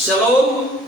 Shalom.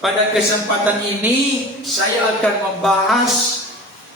Pada kesempatan ini saya akan membahas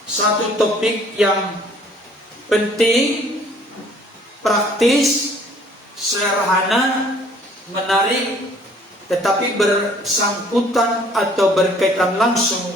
satu topik yang penting, praktis, sederhana, menarik, tetapi bersangkutan atau berkaitan langsung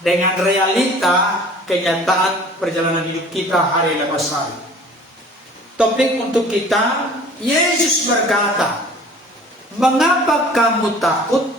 dengan realita kenyataan perjalanan hidup kita hari lepas hari. Topik untuk kita, Yesus berkata, "Mengapa kamu takut?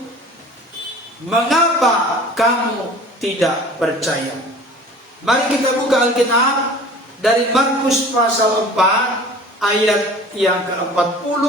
Mengapa kamu tidak percaya?" Mari kita buka Alkitab dari Markus pasal 4 ayat yang ke-40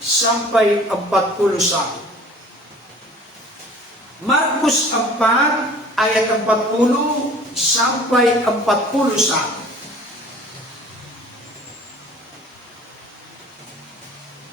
sampai 41. Markus 4 ayat 40 sampai 41.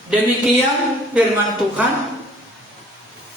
Demikian firman Tuhan.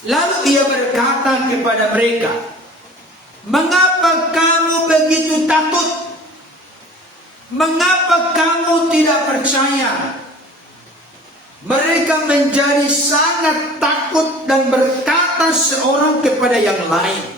Lalu ia berkata kepada mereka, "Mengapa kamu begitu takut? Mengapa kamu tidak percaya?" Mereka menjadi sangat takut dan berkata seorang kepada yang lain,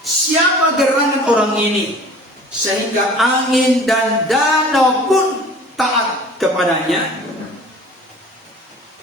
"Siapa gerangan orang ini, sehingga angin dan danau pun taat kepadanya?"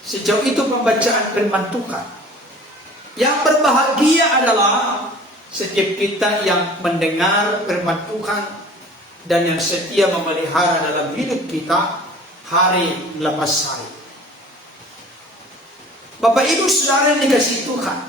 Sejauh itu pembacaan firman Tuhan. Yang berbahagia adalah setiap kita yang mendengar firman Tuhan dan yang setia memelihara dalam hidup kita hari lepas hari. Bapak Ibu Saudara yang dikasihi Tuhan,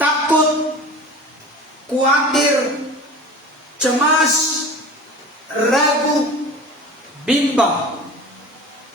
takut, khawatir, cemas, ragu, bimbang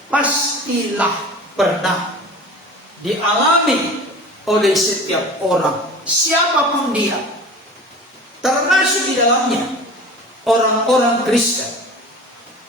pastilah pernah dialami oleh setiap orang, siapapun dia, termasuk di dalamnya orang-orang Kristen,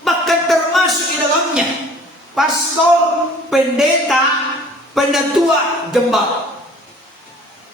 bahkan termasuk di dalamnya pastor, pendeta, penatua, gembala.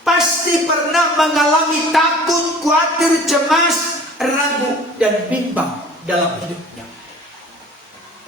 Pasti pernah mengalami takut, khawatir, cemas, ragu, dan bimbang dalam hidupnya.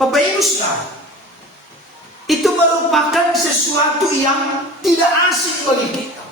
Bapak Ibu Saudara, itu merupakan sesuatu yang tidak asing bagi kita.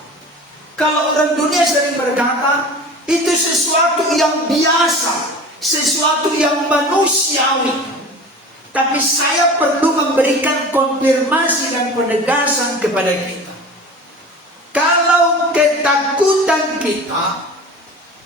Kalau orang dunia sering berkata, itu sesuatu yang biasa, sesuatu yang manusiawi. Tapi saya perlu memberikan konfirmasi dan penegasan kepada kita. Kalau ketakutan kita,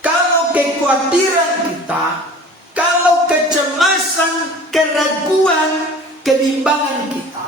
kalau kekhawatiran kita, kalau kecemasan, keraguan, kebimbangan kita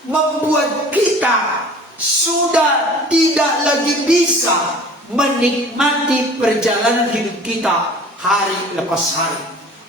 membuat kita sudah tidak lagi bisa menikmati perjalanan hidup kita hari lepas hari,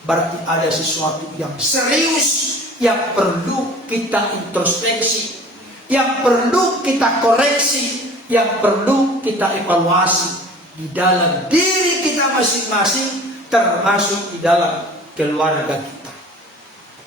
berarti ada sesuatu yang serius yang perlu kita introspeksi, yang perlu kita koreksi, yang perlu kita evaluasi di dalam diri kita masing-masing, termasuk di dalam keluarga kita.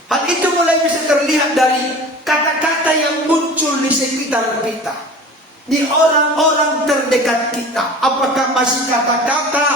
Hal itu mulai bisa terlihat dari kata-kata yang muncul di sekitar kita, di orang-orang terdekat kita. Apakah masih kata-kata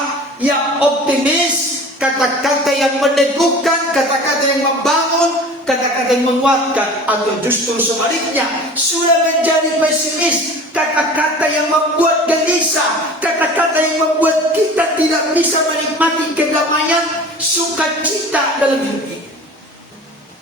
yang optimis, kata-kata yang meneguhkan, kata-kata yang membangun, kata-kata yang menguatkan, atau justru sebaliknya sudah menjadi pesimis, kata-kata yang membuat gelisah, kata-kata yang membuat kita tidak bisa menikmati kedamaian, sukacita dalam hidup ini.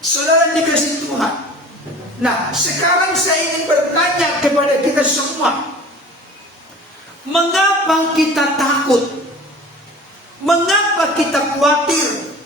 Saudara dikasihi Tuhan, nah sekarang saya ingin bertanya kepada kita semua, mengapa kita takut? Mengapa kita khawatir?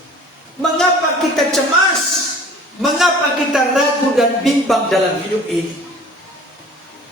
Mengapa kita cemas? Mengapa kita ragu dan bimbang dalam hidup ini?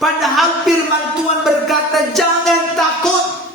Padahal firman Tuhan berkata, jangan takut,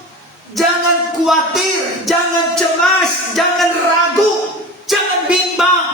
jangan khawatir, jangan cemas, jangan ragu, jangan bimbang.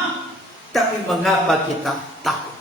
Tapi mengapa kita takut?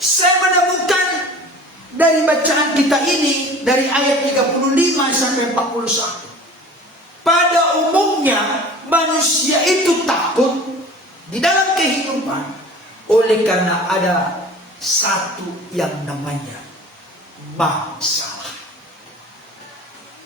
Saya menemukan dari bacaan kita ini, dari ayat 35 sampai 41. Pada umumnya manusia itu takut di dalam kehidupan oleh karena ada satu yang namanya masalah.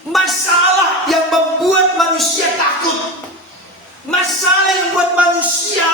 Masalah yang membuat manusia takut. Masalah yang membuat manusia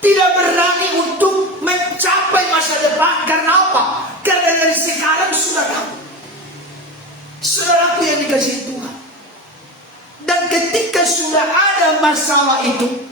tidak berani untuk mencapai masa depan. Karena apa? Karena dari sekarang sudah sudah ada masalah itu,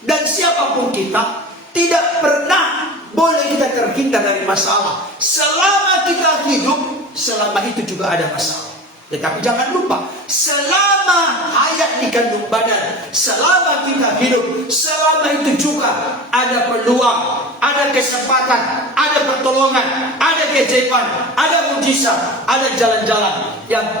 dan siapapun kita, tidak pernah boleh kita terhindar dari masalah. Selama kita hidup, selama itu juga ada masalah. Tetapi jangan lupa, selama hayat di kandung badan, selama kita hidup, selama itu juga ada peluang, ada kesempatan, ada pertolongan, ada keajaiban, ada mujizat, ada jalan-jalan yang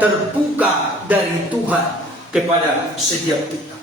terbuka dari Tuhan kepada setiap kita.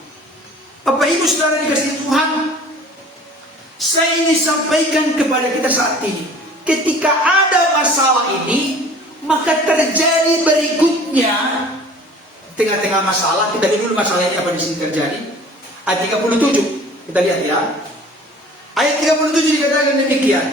Bapak Ibu Saudara dikasihi Tuhan, saya ingin sampaikan kepada kita saat ini, ketika ada masalah ini, maka terjadi berikutnya. Tengah-tengah masalah, kita lihat dulu masalah ini apa di sini terjadi. Ayat 37, kita lihat ya. Ayat 37 dikatakan demikian.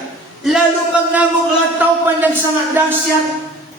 Lalu mengamuklah taupan yang sangat dahsyat,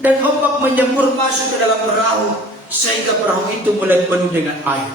dan ombak menyembur masuk ke dalam perahu, sehingga perahu itu mulai penuh dengan air.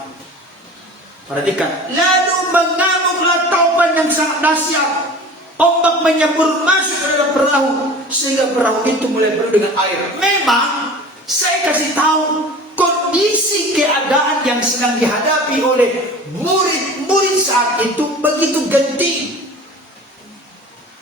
Perhatikan, lalu mengamuklah taupan yang sangat dahsyat, ombak menyembur masuk ke dalam perahu, sehingga perahu itu mulai penuh dengan air. Memang saya kasih tahu kondisi keadaan yang sedang dihadapi oleh murid-murid saat itu begitu genting,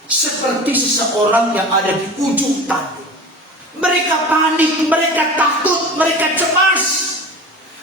seperti seseorang yang ada di ujung tanduk. Mereka panik, mereka takut, mereka cemas,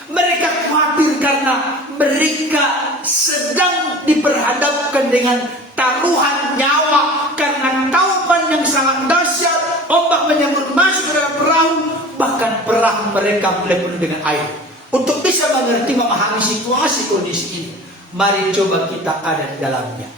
mereka khawatir karena mereka sedang diperhadapkan dengan taruhan nyawa karena taupan yang sangat dahsyat, ombak menyambut masuk ke dalam perahu, bahkan perahu mereka mulai penuh dengan air. Untuk bisa mengerti, memahami situasi kondisi ini, mari coba kita ada di dalamnya.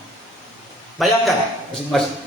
Bayangkan masing-masing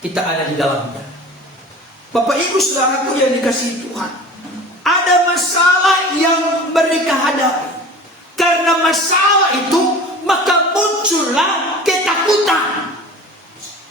kita ada di dalamnya. Bapak Ibu Saudaraku yang dikasihi Tuhan, ada masalah yang mereka hadapi. Karena masalah itu, maka muncullah ketakutan.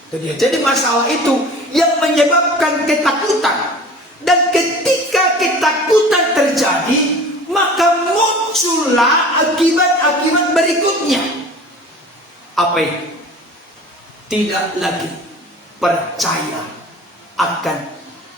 Jadi masalah itu yang menyebabkan ketakutan. Dan ketika ketakutan terjadi, maka muncullah akibat-akibat berikutnya. Apa itu? Tidak lagi percaya akan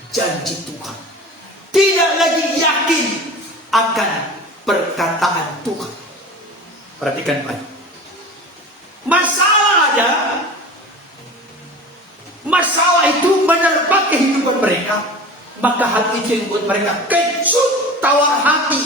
janji Tuhan. Tidak lagi yakin akan perkataan Tuhan. Perhatikan baik. Masalah ada. Masalah itu menerpa kehidupan mereka. Maka hal itu yang membuat mereka kecut, tawar hati,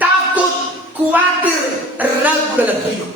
takut, khawatir, ragu dalam hidup.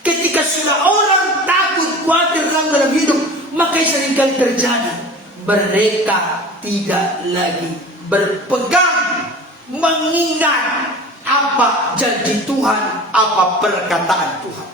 Ketika sudah orang takut, khawatir, ragu dalam hidup, maka seringkali terjadi mereka tidak lagi berpegang, mengingat apa janji Tuhan, apa perkataan Tuhan.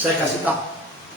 Saya kasih tahu,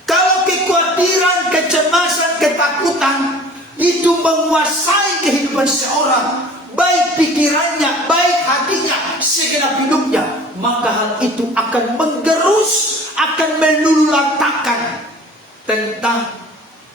kalau kekhawatiran, kecemasan, ketakutan itu menguasai kehidupan seorang, baik pikirannya, baik hatinya, segenap hidupnya, maka hal itu akan menggerus, akan meluluhlantangkan tentang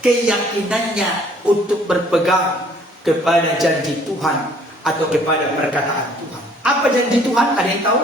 keyakinannya untuk berpegang kepada janji Tuhan atau kepada perkataan Tuhan. Apa janji Tuhan? Ada yang tahu?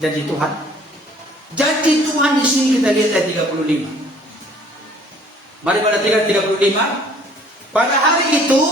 Janji Tuhan? Janji Tuhan di sini kita lihat ayat 35. Mari pada 35. Pada hari itu,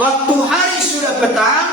waktu hari sudah petang,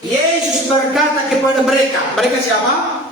Yesus berkata kepada mereka. Mereka siapa?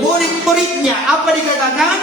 Murid-muridnya. Apa dikatakan?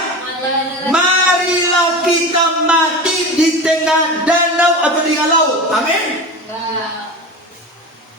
Marilah kita mati di tengah danau atau di tengah laut. Amin.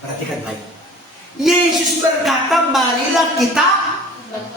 Perhatikan baik. Yesus berkata, marilah kita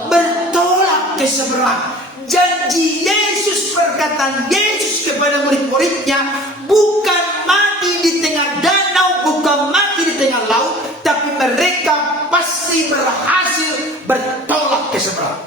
bertolak ke seberang. Janji Yesus, perkataan Yesus kepada murid-muridnya bukan mati di tengah danau, bukan mati di tengah laut, tapi mereka pasti berhasil bertolak ke seberang.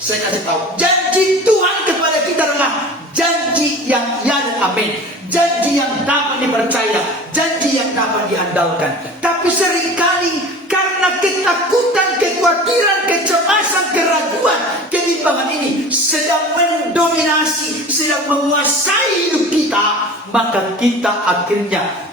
Saya kasih tahu, janji Tuhan kepada kita adalah janji yang ya dan amin, janji yang dapat dipercaya, janji yang dapat diandalkan. Tapi seringkali karena ketakutan, kekhawatiran, kecemasan, keraguan, kebimbangan ini sedang mendominasi, sedang menguasai hidup kita, maka kita akhirnya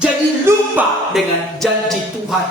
jadi lupa dengan janji Tuhan,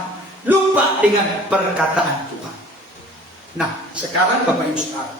lupa dengan perkataan Tuhan. Nah, sekarang Bapak Ibu Saudara,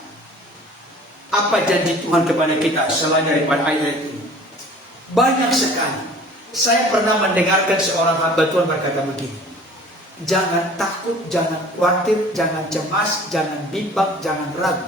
apa janji Tuhan kepada kita selain daripada ayat ini? Banyak sekali. Saya pernah mendengarkan seorang hamba Tuhan berkata begini, jangan takut, jangan khawatir, jangan cemas, jangan bimbang, jangan ragu.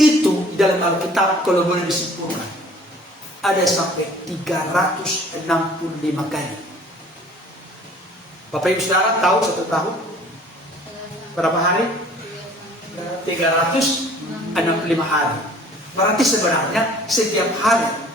Itu di dalam Alkitab kalau boleh disimpulkan, ada sampai 365 kali. Bapak Ibu Saudara tahu 1 tahun berapa hari? 365 hari. Berarti sebenarnya setiap hari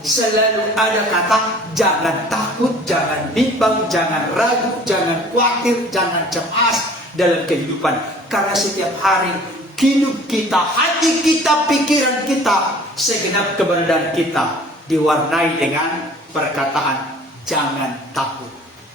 selalu ada kata jangan takut, jangan bimbang, jangan ragu, jangan khawatir, jangan cemas dalam kehidupan. Karena setiap hari hidup kita, hati kita, pikiran kita, segenap keberadaan kita diwarnai dengan perkataan jangan takut,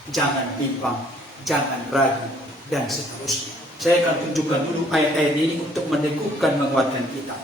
jangan bimbang, jangan ragu, dan seterusnya. Saya akan tunjukkan dulu ayat-ayat ini untuk meneguhkan, menguatkan kita.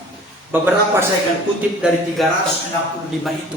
Beberapa saya akan kutip dari 365 itu.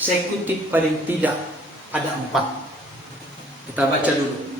Saya kutip paling tidak ada 4. Kita baca dulu.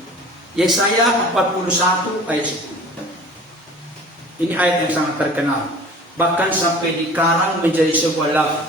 Yesaya 41 ayat 10. Ini ayat yang sangat terkenal. Bahkan sampai dikarang menjadi sebuah lagu.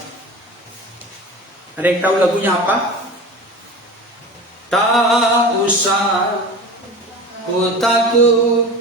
Ada yang tahu lagunya apa? Tak usah ku takut,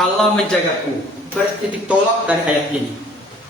Allah menjagaku. Berarti ditolak dari ayat ini,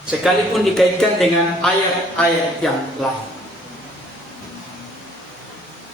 sekalipun dikaitkan dengan ayat-ayat yang lain.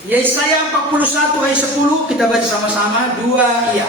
Yesaya 41 ayat 10 kita baca sama-sama, 2 iya.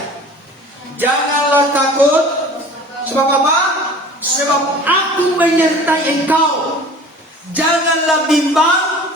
Janganlah takut, sebab apa? Sebab aku menyertai engkau. Janganlah bimbang,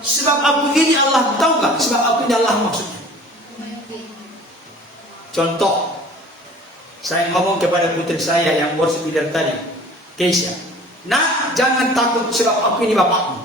sebab aku ini Allah. Tahu gak? Sebab aku ini Allah maksudnya. Contoh, saya ngomong kepada putri saya yang baru sembilan tadi, Keisha, nah jangan takut sebab aku ini bapakmu.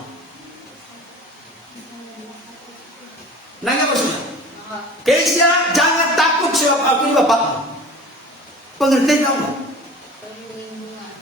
Nanya maksudnya, Keisha jangan takut sebab aku ini bapakmu. Pengertian kamu?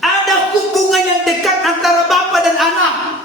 Ada hubungan yang dekat antara bapak dan anak.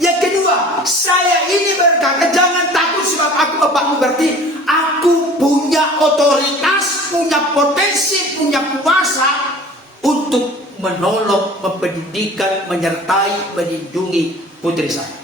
Yang kedua, saya ini berkata jangan takut sebab aku bapakmu, berarti aku punya otoritas, punya potensi, punya kuasa untuk menolong, mempendidikan, menyertai, melindungi putri saya.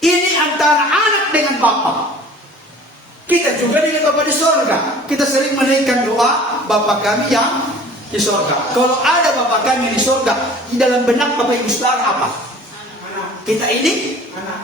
Ini antara anak dengan bapak. Kita juga dengan Bapa di sorga. Kita sering menaikkan doa Bapa kami yang di sorga. Kalau ada Bapa kami di sorga, di dalam benak Bapak Ibu Saudara apa? Kita ini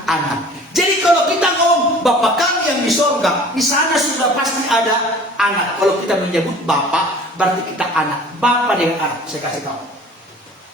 anak. Jadi kalau kita ngomong Bapa kami yang di sorga, di sana sudah pasti ada anak. Kalau kita menyebut Bapa, berarti kita anak. Bapa dengan anak. Saya kasih tahu.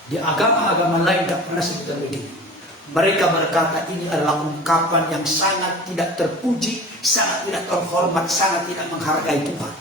Di agama-agama lain tak pernah sebutan begini. Mereka berkata ini adalah ungkapan yang sangat tidak terpuji, sangat tidak terhormat, sangat tidak menghargai Tuhan.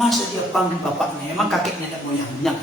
Masa dia panggil bapaknya? Emang kakek nenek moyangnya?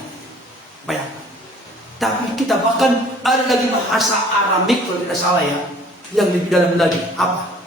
Bayangkan. Tapi kita bahkan ada lagi bahasa Aramik kalau tidak salah ya, yang lebih dalam lagi. Apa?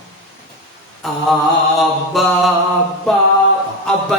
Abba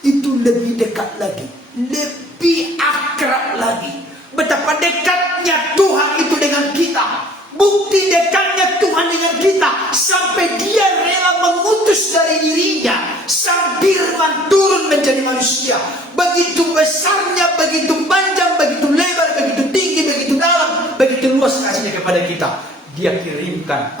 itu lebih dekat lagi, lebih akrab lagi. Betapa dekatnya Tuhan itu dengan kita. Bukti dekatnya Tuhan dengan kita sampai dia rela mengutus dari dirinya sang firman turun menjadi manusia. Begitu besarnya, begitu panjang, begitu lebar, begitu tinggi, begitu dalam, begitu luas kasihnya kepada kita. Dia kirimkan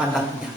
anaknya,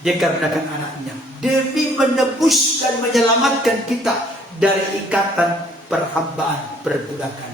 dia karuniakan anaknya demi menebus dan menyelamatkan kita dari ikatan perhambaan perbudakan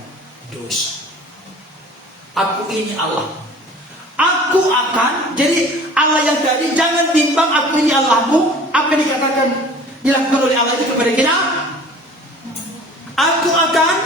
dosa. Aku ini Allah. Aku akan, jadi Allah yang tadi jangan bimbang, aku ini Allahmu. Apa yang dikatakan dilakukan oleh Allah itu kepada kita? Aku akan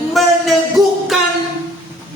meneguhkan,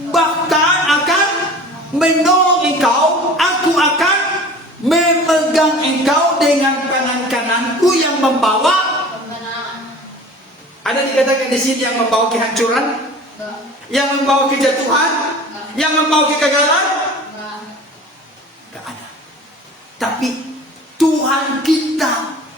bahkan akan menolong engkau. Aku akan memegang engkau dengan tangan kananku yang membawa. Ada dikatakan di sini yang membawa kehancuran, yang membawa kejatuhan, yang membawa kegagalan? Tidak ada. Tapi Tuhan kita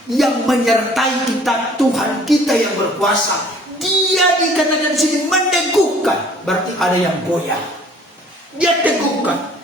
yang menyertai kita, Tuhan kita yang berkuasa. Dia dikatakan sini meneguhkan, berarti ada yang goyah. Dia teguhkan,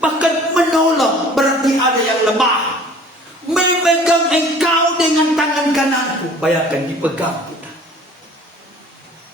bahkan menolong, berarti ada yang lemah. Memegang engkau dengan tangan kananku. Bayangkan dipegang kita.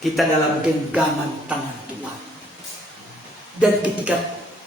Kita dalam genggaman tangan Tuhan. Dan ketika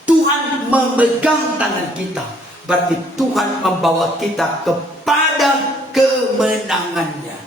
Tuhan memegang tangan kita, berarti Tuhan membawa kita kepada kemenangannya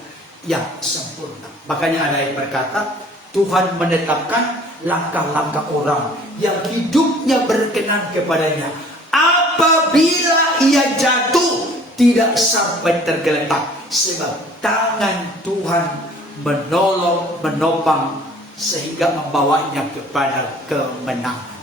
yang sempurna. Makanya ada yang berkata, Tuhan menetapkan langkah-langkah orang yang hidupnya berkenan kepadanya. Apabila ia jatuh, tidak sampai tergeletak, sebab tangan Tuhan menolong, menopang, sehingga membawanya kepada kemenangan.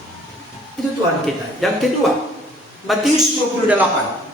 Itu Tuhan kita. Yang kedua, Matius 28.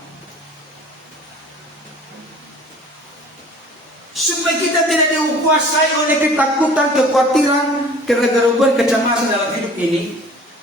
Supaya kita tidak dikuasai oleh ketakutan, kekhawatiran, keraguan, kecemasan dalam hidup ini,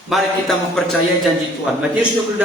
mari kita mempercayai janji Tuhan. Matius 28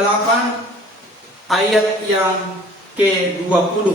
ayat yang ke-20.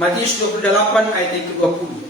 Matius 28 ayat yang ke-20.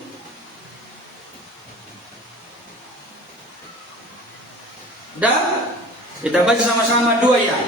Dan kita baca sama-sama dua ya.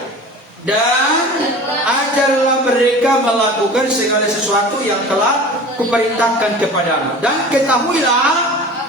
Dan ajarlah mereka melakukan segala sesuatu yang telah kuperintahkan kepadamu. Dan ketahuilah,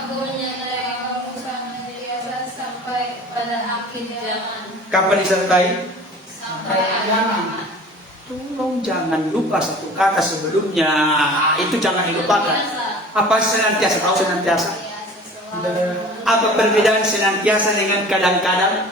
aku menyertai kamu sampai pada akhir zaman. kapan disertai? Sampai akhir zaman. Tolong jangan lupa satu kata sebelumnya. Itu jangan dilupakan. Apa senantiasa? Tahu senantiasa? Apa perbedaan senantiasa dengan kadang-kadang?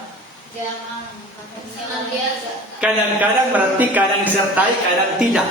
Kadang-kadang berarti kadang disertai, kadang tidak.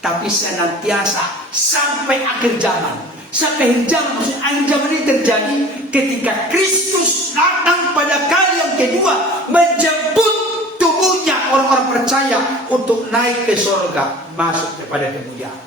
Tapi senantiasa sampai akhir zaman. Sampai akhir zaman, maksudnya akhir zaman ini terjadi ketika Kristus datang pada kali yang kedua, menjemput tubuhnya orang-orang percaya untuk naik ke surga, masuk kepada kemuliaan.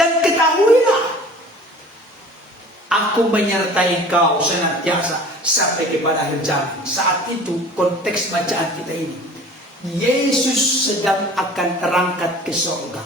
Dan ketahuilah, aku menyertai kau senantiasa sampai kepada akhir zaman. Saat itu konteks bacaan kita ini, Yesus sedang akan terangkat ke surga,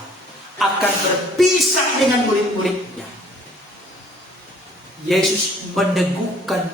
akan berpisah dengan murid-muridnya. Yesus meneguhkan,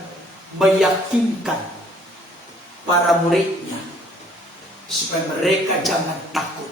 meyakinkan para muridnya supaya mereka jangan takut,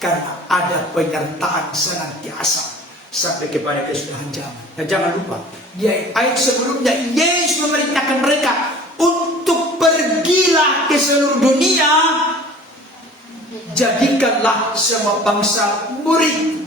karena ada penyertaan senantiasa sampai kepada kesudahan zaman. Dan jangan lupa, di ayat sebelumnya Yesus memerintahkan mereka untuk pergilah ke seluruh dunia, jadikanlah semua bangsa murid,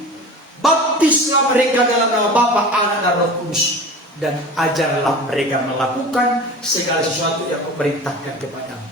baptislah mereka dalam nama Bapa, Anak, dan Roh Kudus, dan ajarlah mereka melakukan segala sesuatu yang kuperintahkan kepadamu.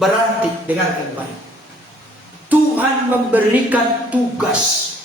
Berarti, dengarkan baik, Tuhan memberikan tugas,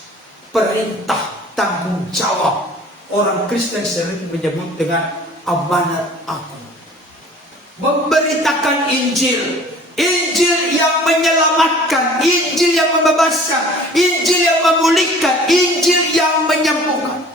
perintah, tanggung jawab. Orang Kristen sering menyebut dengan amanat agung. Memberitakan Injil, Injil yang menyelamatkan, Injil yang membebaskan, Injil yang memulihkan, Injil yang menyembuhkan.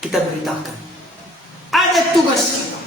Kita beritakan, ada tugas kita.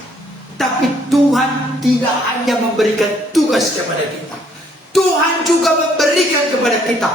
Tapi Tuhan tidak hanya memberikan tugas kepada kita, Tuhan juga memberikan kepada kita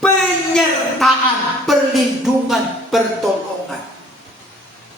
penyertaan, perlindungan, pertolongan.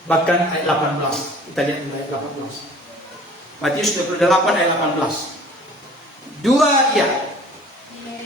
Bahkan ayat 18, kita lihat ayat 18. Matius 28 ayat 18. Dua ya.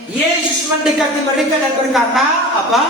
Yesus mendekati mereka dan berkata, apa?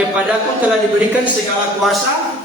Kepadaku telah diberikan segala kuasa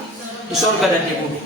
di surga dan di bumi.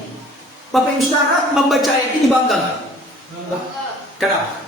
Bapak Ibu Saudara membaca ayat ini bangga. Kenapa?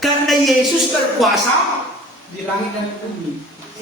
Karena Yesus berkuasa di langit dan di bumi,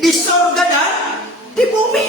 di surga dan di bumi.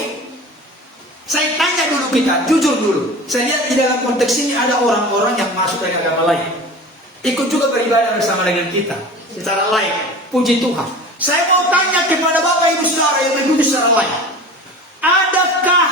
Saya tanya dulu kita, jujur dulu. Saya lihat di dalam konteks ini ada orang-orang yang masuk dari agama lain, ikut juga beribadah bersama dengan kita secara lain. Puji Tuhan. Saya mau tanya kepada Bapak Ibu Saudara yang mengikuti secara lain, adakah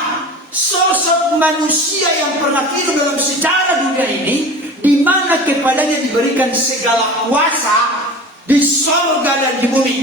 sosok manusia yang pernah hidup dalam sejarah dunia ini, di mana kepadanya diberikan segala kuasa di surga dan di bumi?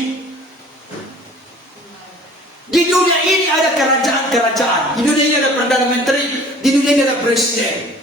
Di dunia ini ada kerajaan-kerajaan, di dunia ini ada perdana menteri, di dunia ini ada presiden.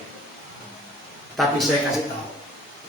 Tapi saya kasih tahu,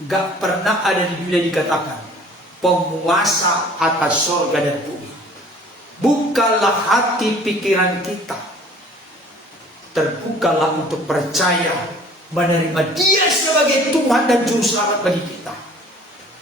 gak pernah ada di dunia dikatakan penguasa atas surga dan bumi. Bukalah hati pikiran kita, terbukalah untuk percaya, menerima Dia sebagai Tuhan dan Juru Selamat bagi kita.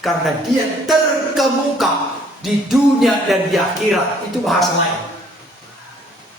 Karena Dia terkemuka di dunia dan di akhirat. Itu bahasa lain.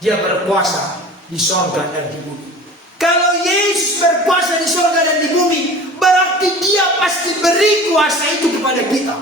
Dia berkuasa di surga dan di bumi. Kalau Yesus berkuasa di surga dan di bumi, berarti dia pasti beri kuasa itu kepada kita.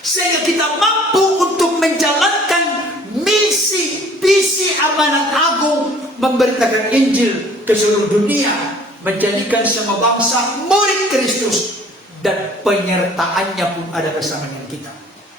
Sehingga kita mampu untuk menjalankan misi, visi amanat agung, memberitakan Injil ke seluruh dunia, menjadikan semua bangsa murid Kristus, dan penyertaannya pun ada bersama dengan kita.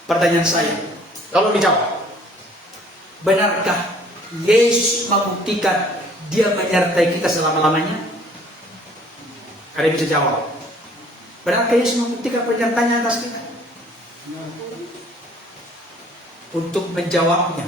Pertanyaan saya, kalau dijawab, benarkah Yesus membuktikan dia menyertai kita selama-lamanya? Ada yang bisa jawab? Benarkah Yesus membuktikan penyertaannya atas kita? Untuk menjawabnya,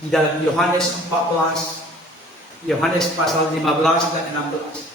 di dalam Yohanes 14, Yohanes pasal 15 dan 16,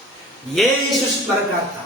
Yesus berkata,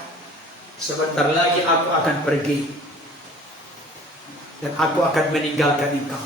sebentar lagi aku akan pergi dan aku akan meninggalkan engkau.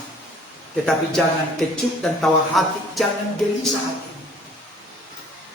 Tetapi jangan kecut dan tawar hati, jangan gelisah hati.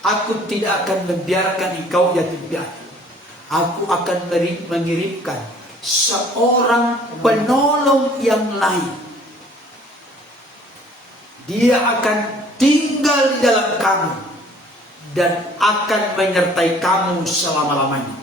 Aku tidak akan membiarkan engkau yatim piatu. Aku akan mengirimkan seorang penolong yang lain. Dia akan tinggal di dalam kamu dan akan menyertai kamu selama-lamanya.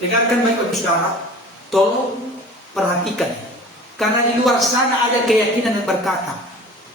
Dengarkan baik-baik saudara, tolong perhatikan. Karena di luar sana ada keyakinan yang berkata,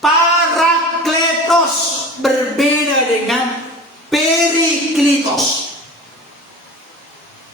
Parakletos berbeda dengan Periklitos.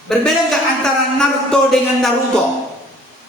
Berbeda nggak antara Naruto dengan Naruto?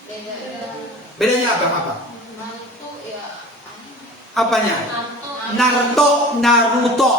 Beda. Bedanya apa? Naruto ya. Apanya? Naruto, Naruto.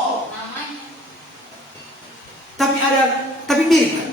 Namanya. Tapi mirip kan?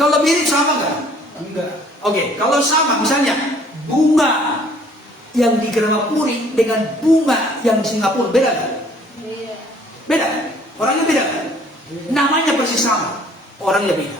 Kalau mirip sama nggak? Enggak. Oke, kalau sama misalnya bunga yang di Gramapuri dengan bunga yang di Singapura beda kan? Beda. Beda kan? Orangnya beda kan? Namanya persis sama, orangnya beda.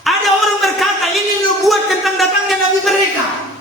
Ada orang berkata ini nubuat tentang datangnya Nabi mereka.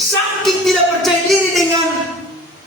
Saking tidak percaya diri dengan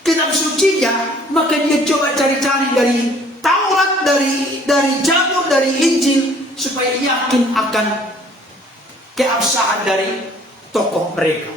kitab sucinya, maka dia coba cari-cari dari Taurat, dari Zabur, dari Injil, supaya yakin akan keabsahan dari tokoh mereka.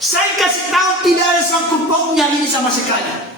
Saya kasih tahu tidak ada sangkut pautnya ini sama sekali.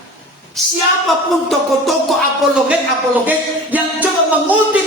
Siapapun tokoh-tokoh apologet yang coba mengutip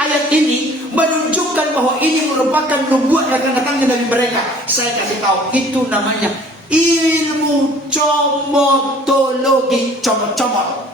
ayat ini, menunjukkan bahwa ini merupakan nubuat akan datangnya dari mereka, saya kasih tahu itu namanya ilmu comotologi, comot-comot,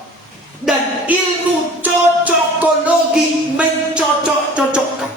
dan ilmu cocokologi, mencocok-cocokkan.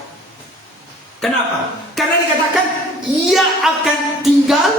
Kenapa? Karena dikatakan ia akan tinggal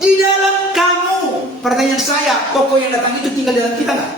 di dalam kamu. Pertanyaan saya, tokoh yang datang itu tinggal dalam kita nggak?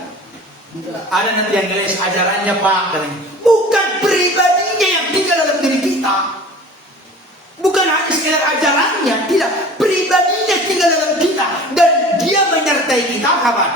Ada nanti yang ngeles ajarannya Pak, katanya. Bukan pribadinya yang tinggal dalam diri kita. Bukan hanya sekedar ajarannya, tidak. Pribadinya tinggal dalam kita dan dia menyertai kita kapan?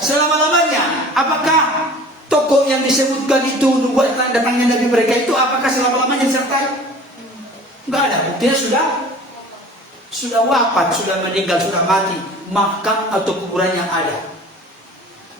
Selama-lamanya. Apakah tokoh yang disebutkan itu nubuat datangnya Nabi mereka itu apakah selama-lamanya disertai? Enggak ada. Buktinya sudah wafat, sudah meninggal, sudah mati, makam atau kuburan yang ada.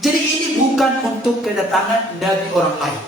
Jadi ini bukan untuk kedatangan Nabi orang lain.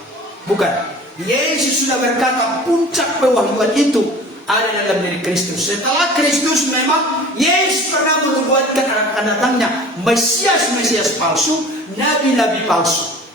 Bukan. Yesus sudah berkata puncak pewahyuan itu ada dalam diri Kristus. Setelah Kristus memang Yesus pernah menubuatkan akan datangnya Mesias palsu, nabi-nabi palsu.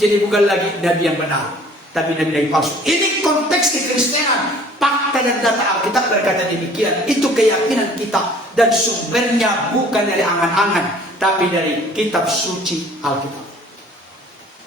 Jadi bukan lagi nabi yang benar, tapi nabi-nabi palsu. Ini konteks kekristenan. Fakta dan data Alkitab berkata demikian. Itu keyakinan kita dan sumbernya bukan dari angan-angan, tapi dari kitab suci Alkitab.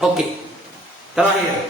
Oke. Terakhir,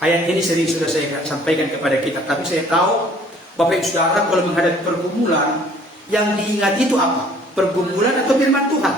ayat ini sering sudah saya sampaikan kepada kita, tapi saya tahu Bapak Ibu Saudara kalau menghadapi pergumulan, yang diingat itu apa? Pergumulan atau firman Tuhan?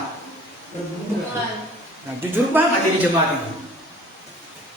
Pergumulan. Nah, jujur banget ini jemaat ini.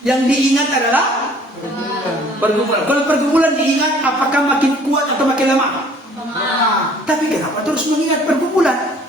Yang diingat adalah pergumulan. Kalau pergumulan diingat, apakah makin kuat atau makin lemah? Tapi kenapa terus mengingat pergumulan?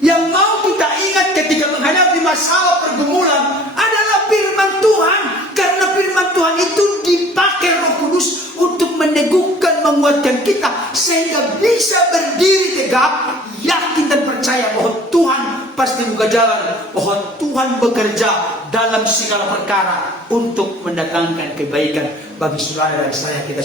Yang mau kita ingat ketika menghadapi masalah pergumulan adalah firman Tuhan. Karena firman Tuhan itu dipakai Roh Kudus untuk meneguhkan, menguatkan kita sehingga bisa berdiri tegak, yakin dan percaya bahwa Tuhan pasti buka jalan, bahwa Tuhan bekerja dalam segala perkara untuk mendatangkan kebaikan bagi saudara dan saya, kita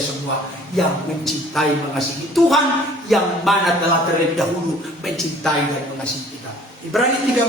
semua yang mencintai, mengasihi Tuhan, yang mana telah terlebih dahulu mencintai dan mengasihi kita. Ibrani 13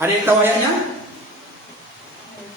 Ada yang tahu ayatnya?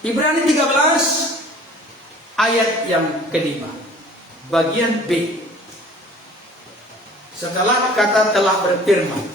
Ibrani 13 ayat yang kelima, bagian B. Setelah kata telah berfirman.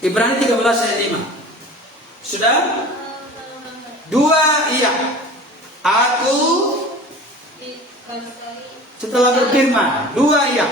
Ibrani 13 ayat 5. Sudah? Dua, iya. Aku setelah berfirman, dua, iya.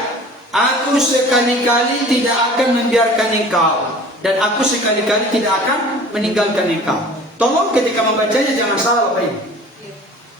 Aku sekali-kali tidak akan membiarkan engkau, dan aku sekali-kali tidak akan meninggalkan engkau. Tolong ketika membacanya jangan salah Bapak Ibu.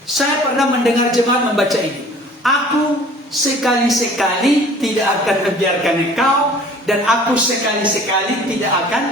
Saya pernah mendengar jemaat membaca ini. Aku sekali-sekali tidak akan membiarkan engkau, dan aku sekali-sekali tidak akan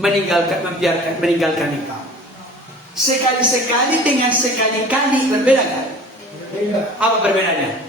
meninggalkan engkau. Sekali-sekali dengan sekali-kali berbeda kan? Beda. Apa perbedaannya?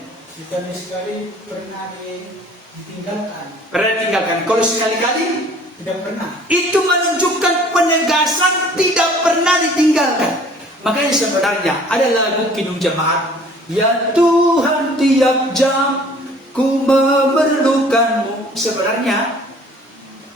Sekali pernah ditinggalkan. Pernah ditinggalkan. Kalau sekali-kali Tidak pernah. itu menunjukkan penegasan tidak pernah ditinggalkan. Makanya sebenarnya ada lagu Kidung Jemaat, ya Tuhan tiap jam ku memerlukanmu. Sebenarnya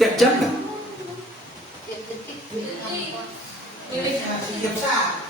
tiap jam kan? Setiap saat.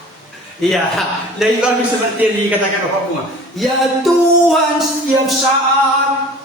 Iya, lebih bagus seperti yang dikatakan Bapak Bunga. Ya Tuhan setiap saat.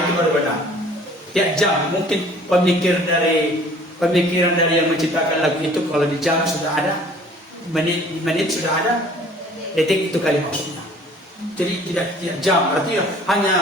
Itu baru benar. Tiap jam, mungkin pemikiran dari yang menciptakan lagu itu, kalau di jam sudah ada, menit sudah ada, detik itu kali maksudnya. Jadi tidak tiap jam, artinya hanya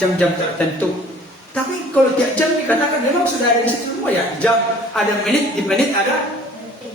jam-jam tertentu. Tapi kalau tiap jam dikatakan memang sudah ada di situ semua ya. Jam ada menit, di menit ada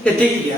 detik ya.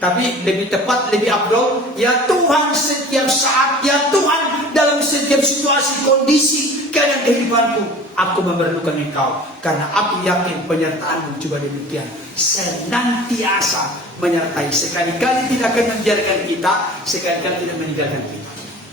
Tapi lebih tepat, lebih afdol, ya Tuhan setiap saat, ya Tuhan dalam setiap situasi, kondisi, keadaan kehidupanku, aku memerlukan engkau. Karena aku yakin penyertaanmu juga demikian. Senantiasa menyertai. Sekali-kali tidak akan membiarkan kita, sekali-kali tidak meninggalkan kita.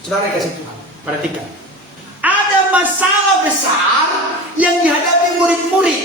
Saudara kasih Tuhan, perhatikan. Ada masalah besar yang dihadapi murid-murid.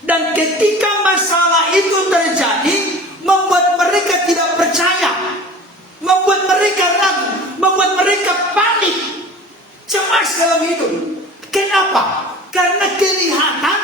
Dan ketika masalah itu terjadi, membuat mereka tidak percaya, membuat mereka ragu, membuat mereka panik, cemas dalam hidup. Kenapa? Karena kelihatan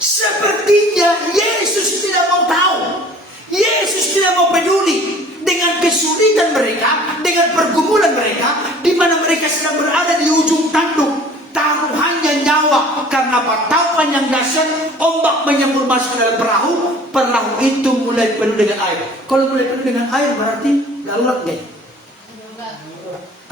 sepertinya Yesus tidak mau tahu, Yesus tidak mau peduli dengan kesulitan mereka, dengan pergumulan mereka, di mana mereka sedang berada di ujung tanduk, taruhannya nyawa. Karena apa? Taufan yang dahsyat, ombak menyembur masuk ke dalam perahu, perahu itu mulai penuh dengan air. Kalau mulai penuh dengan air berarti lalat nggak?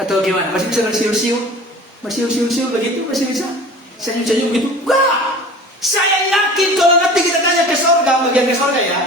Atau gimana? Masih bisa bersiul-siul? Bersiul-siul begitu? Masih bisa? Senyum-senyum begitu? Enggak! Saya yakin kalau nanti kita tanya ke surga, bagian ke surga ya,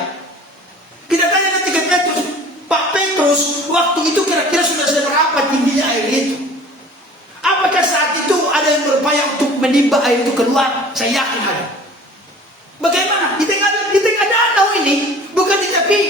kita tanya nanti ke Petrus, Pak Petrus, waktu itu kira-kira sudah seberapa tingginya air itu? Apakah saat itu ada yang berupaya untuk menimba air itu keluar? Saya yakin ada. Bagaimana? Di tengah danau ini, bukan di tepi.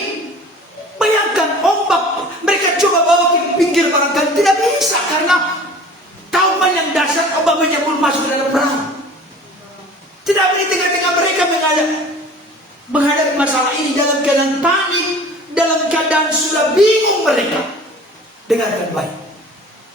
Bayangkan ombak, mereka coba bawa ke pinggir barangkali, tidak bisa karena tauman yang dasar, ombak menyambut masuk ke dalam perahu. Tidak di tengah-tengah mereka menghadapi masalah ini dalam keadaan panik, dalam keadaan sudah bingung mereka. Dengarkan baik.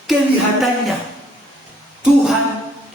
Kelihatannya Tuhan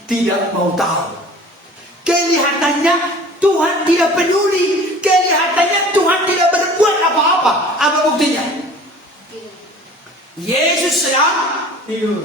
tidak mau tahu. Kelihatannya Tuhan tidak peduli. Kelihatannya Tuhan tidak berbuat apa-apa. Apa buktinya? Yesus sedang tidur.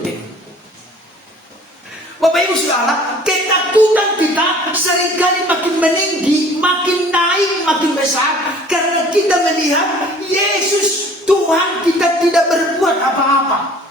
Bapak Ibu Saudara, ketakutan kita seringkali makin meninggi, makin naik, makin besar, karena kita melihat Yesus Tuhan kita tidak berbuat apa-apa.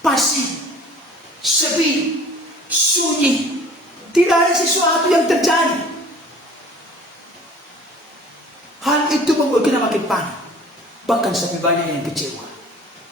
Pasif, sepi, sunyi, tidak ada sesuatu yang terjadi. Hal itu membuat kita makin panik, bahkan sampai banyak yang kecewa.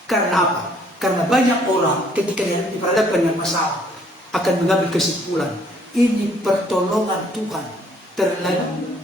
Karena apa? Karena banyak orang ketika dihadapkan dengan masalah akan mengambil kesimpulan, ini pertolongan Tuhan terlalu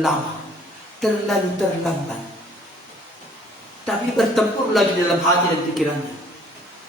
lama, terlalu terlambat. Tapi bertempur lagi dalam hati dan pikirannya,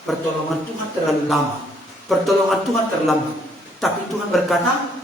pertolongan Tuhan terlalu lama, pertolongan Tuhan terlambat. Tapi Tuhan berkata,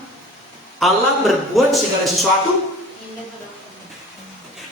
Allah berbuat segala sesuatu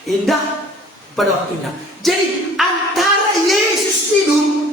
indah pada waktunya. Jadi antara Yesus tidur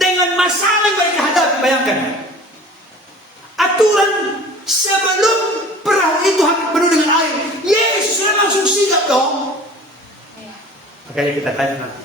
dengan masalah yang mereka hadapi, bayangkan aturan sebelum Makanya kita tanya nanti,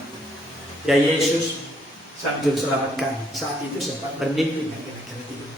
ya Yesus, saat juru selamatkan, saat itu sempat bermimpi nggak kira-kira tidur?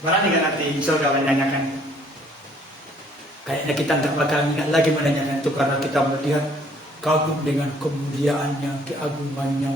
Berani kan nanti saudara menanyakan? Kayaknya kita nggak bakal ingat lagi menanyakan itu karena kita melihat kagum dengan kemuliaannya, keagungannya,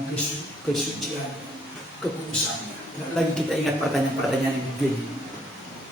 kesuciannya, kekudusannya. Nggak lagi kita ingat pertanyaan-pertanyaan yang begini.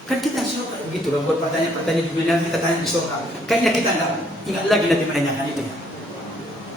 Kan kita suka begitu kan, buat pertanyaan-pertanyaan di dunia kita tanya di surga. Kayaknya kita nggak ingat lagi nanti menanyakan itu.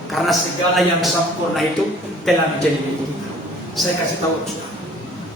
Karena segala yang sempurna itu telah menjadi milik kita. Saya kasih tahu saudara,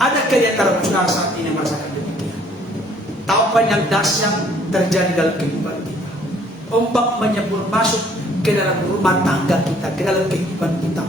ada di antara saudara saat ini merasakan demikian. Taupan yang dahsyat terjadi dalam kehidupan kita. Ombak menyembur masuk ke dalam rumah tangga kita, ke dalam kehidupan kita.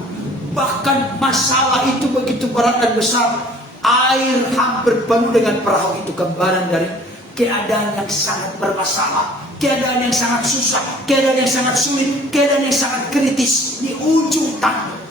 Bahkan masalah itu begitu berat dan besar. Air hampir penuh dengan perahu itu, gambaran dari keadaan yang sangat bermasalah, keadaan yang sangat susah, keadaan yang sangat sulit, keadaan yang sangat kritis di ujung tanduk.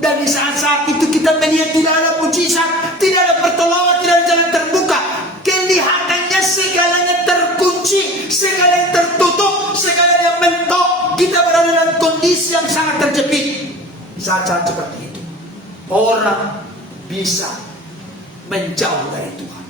Dan di saat-saat itu kita melihat tidak ada mujizat, tidak ada pertolongan, tidak ada jalan terbuka. Kelihatannya segalanya terkunci, segalanya tertutup, segalanya mentok. Kita berada dalam kondisi yang sangat terjepit. Di saat-saat seperti itu, orang bisa menjauh dari Tuhan.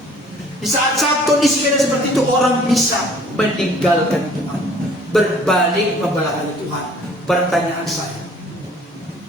Di saat-saat kondisi kita seperti itu, orang bisa meninggalkan Tuhan, berbalik membelakangi Tuhan. Pertanyaan saya,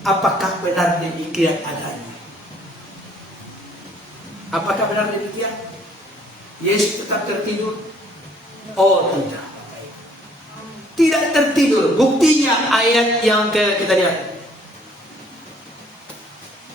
apakah benar demikian adanya? Apakah benar demikian? Yesus tetap tertidur? Oh tidak. Tidak tertidur. Buktinya ayat yang kita lihat.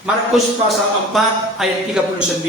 Markus pasal 4 ayat 39.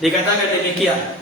Dikatakan demikian.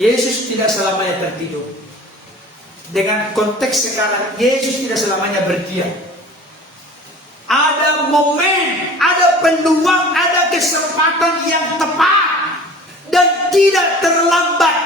Yesus tidak selamanya tertidur. Dengan konteks sekarang, Yesus tidak selamanya berdiam. Ada momen, ada peluang, ada kesempatan yang tepat dan tidak terlambat.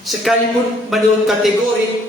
Sekalipun menurut kategori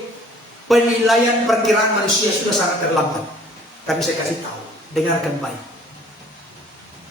penilaian perkiraan manusia sudah sangat terlambat. Tapi saya kasih tahu, dengarkan baik.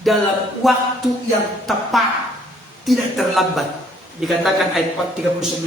Dalam waktu yang tepat, tidak terlambat. Dikatakan ayat 39.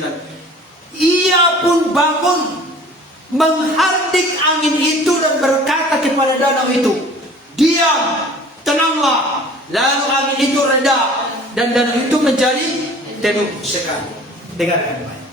Ia pun bangun, menghardik angin itu dan berkata kepada danau itu, diam, tenanglah. Lalu angin itu reda dan danau itu menjadi teduh sekali. Dengarkan baik.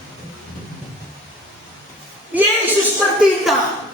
Yesus bertindak.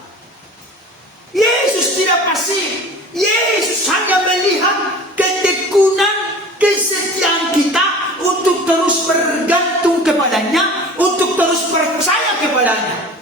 Yesus tidak pasif. Yesus hanya melihat ketekunan, kesetiaan kita untuk terus bergantung kepadanya, untuk terus percaya kepadanya.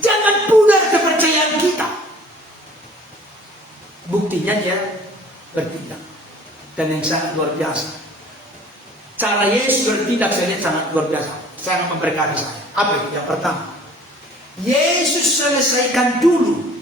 Jangan pudar kepercayaan kita. Buktinya dia bertindak, dan yang sangat luar biasa. Cara Yesus bertindak saya lihat sangat luar biasa, sangat memberkati saya. Apa itu? Yang pertama, Yesus selesaikan dulu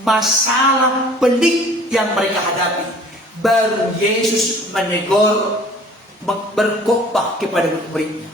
masalah pelik yang mereka hadapi, baru Yesus menegur, berkhotbah kepada murid-muridnya.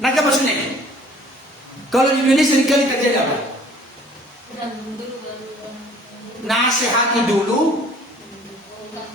Nah, apa maksudnya? Kalau di Indonesia sekali terjadi apa? Nasihati dulu,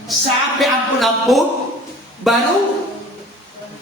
sampai ampun-ampun, baru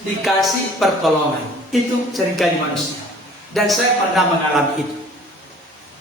dikasih pertolongan. Itu seringkali manusia, dan saya pernah mengalami itu.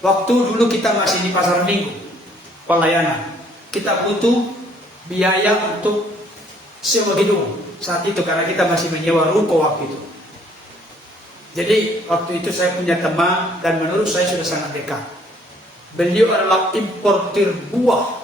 Waktu dulu kita masih di pasar Minggu, pelayanan, kita butuh biaya untuk sewa gedung saat itu karena kita masih menyewa ruko waktu itu. Jadi waktu itu saya punya teman dan menurut saya sudah sangat dekat. Beliau adalah importir buah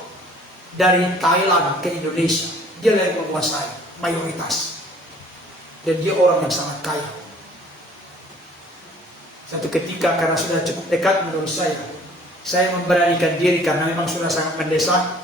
dari Thailand ke Indonesia. Dia yang menguasai mayoritas, dan dia orang yang sangat kaya. Satu ketika karena sudah cukup dekat menurut saya memberanikan diri karena memang sudah sangat mendesak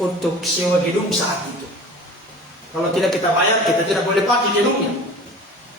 untuk sewa gedung saat itu. Kalau tidak kita bayar, kita tidak boleh pakai gedungnya.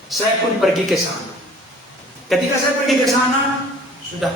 Saya pun pergi ke sana. Ketika saya pergi ke sana, sudah,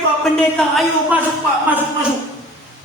Pak Pendeta, ayo masuk Pak, masuk.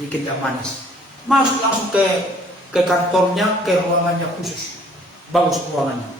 Bikin gak panas. Masuk langsung ke kantornya, ke ruangannya khusus. Bagus ruangannya.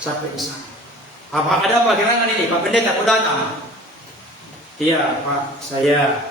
Sampai di sana. Ada apa gerangan ini? Pak Pendeta mau datang. Iya Pak, saya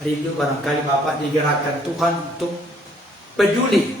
rindu barangkali Bapak digerakkan Tuhan untuk peduli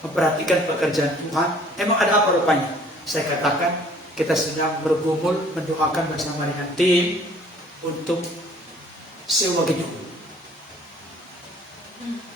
memperhatikan pekerjaan Tuhan. Emang ada apa rupanya? Saya katakan, kita sedang bergumul mendoakan bersama dengan tim untuk sewa gedung.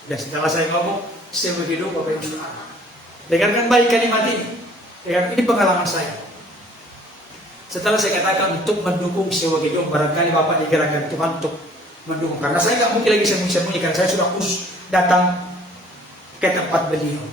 Dan setelah saya ngomong sewa gedung, Bapak Ibu Saudara, dengarkan baik kalimat ini. Ini pengalaman saya. Setelah saya katakan untuk mendukung sewa gedung, barangkali Bapak digerakkan Tuhan untuk mendukung. Karena saya nggak mungkin lagi sembunyi-sembunyi, karena saya sudah khusus datang ke tempat beliau.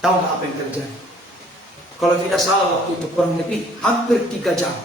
Tahu nggak apa yang terjadi? Kalau tidak salah waktu itu kurang lebih hampir 3 jam.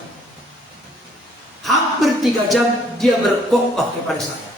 Hampir 3 jam dia berkhotbah kepada saya.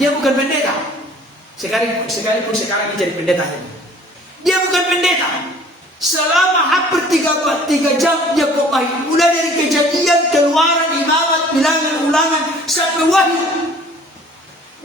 Dia bukan pendeta. Sekalipun sekarang dia jadi pendeta ini. Dia bukan pendeta. Selama hampir 3 jam dia khotbah, mulai dari Kejadian, Keluaran, Imamat, Bilangan, Ulangan sampai Wahyu.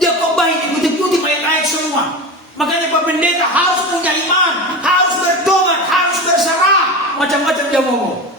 Dia khotbah putih-putih ayat-ayat semua. Makanya Pak Pendeta harus punya iman, harus bertobat, harus berserah, macam-macam dia ngomong.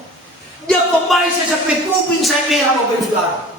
Dia khotbah saya sampai kuping saya merah, Bapak Ibu Saudara.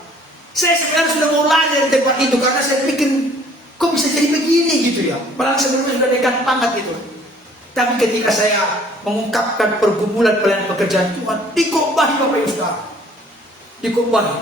Saya sekarang sudah mau lari dari tempat itu karena saya pikir kok bisa jadi begini gitu ya. Padahal sebelumnya sudah dekat banget gitu. Tapi ketika saya mengungkapkan pergumulan pelayanan pekerjaan Tuhan, dikhotbahi Bapak Ibu Saudara. Dikhotbahi.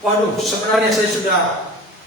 Waduh, sebenarnya saya sudah,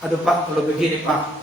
aduh Pak, kalau begini Pak.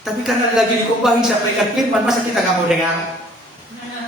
Tapi karena lagi dikhotbahi sampaikan firman, masa kita nggak mau dengar?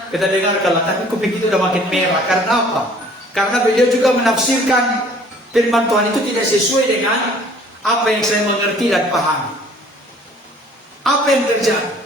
Kita dengar kalau tapi kuping itu udah makin merah. Karena apa? Karena beliau juga menafsirkan firman Tuhan itu tidak sesuai dengan apa yang saya mengerti dan paham. Apa yang terjadi?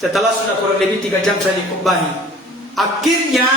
Setelah sudah kurang lebih 3 jam saya dikhotbahi, akhirnya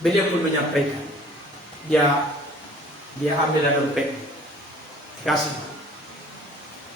beliau pun menyampaikan, dia ambil dompet, kasih.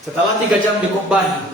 Setelah 3 jam dikhotbahi,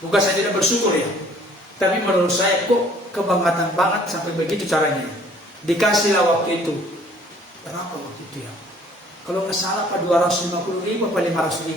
bukan saya tidak bersyukur ya, tapi menurut saya kok kebanggaan banget sampai begitu caranya. Dikasihlah waktu itu, berapa waktu itu ya? Kalau nggak salah Pak 250.000 atau 500.000.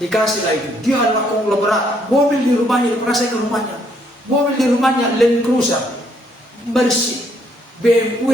Dikasihlah itu. Dia adalah konglomerat. Mobil di rumahnya, pernah saya ke rumahnya. Mobil di rumahnya Land Cruiser, Mercy, BMW.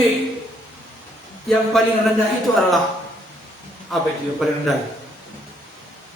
Yang paling rendah itu adalah apa itu yang paling rendah?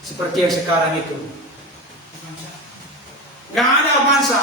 Seperti yang sekarang itu. Nggak ada Avanza.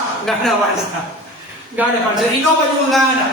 Innova juga nggak ada.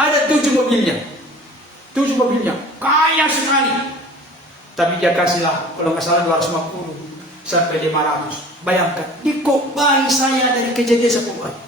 Ada 7 mobilnya. 7 mobilnya. Kaya sekali. Tapi dia kasihlah, kalau nggak salah 250 sampai 500. Bayangkan, dikhotbahi saya dari Kejadian sampai Wahyu.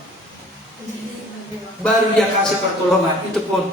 Baru dia kasih pertolongan. Itu pun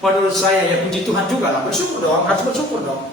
menurut saya ya puji Tuhan juga lah. Bersyukur dong, harus bersyukur dong.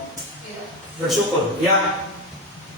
Bersyukur ya,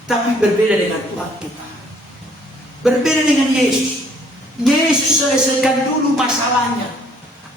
tapi berbeda dengan Tuhan kita, berbeda dengan Yesus. Yesus selesaikan dulu masalahnya,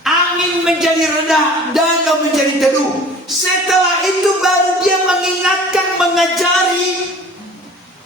angin menjadi reda, danau menjadi teduh. Setelah itu baru dia mengingatkan, mengajari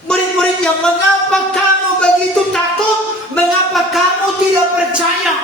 murid-muridnya, mengapa kamu begitu takut, mengapa kamu tidak percaya,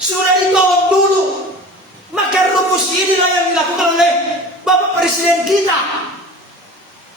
sudah ditolong dulu. Maka rumus inilah yang dilakukan oleh Bapak Presiden kita,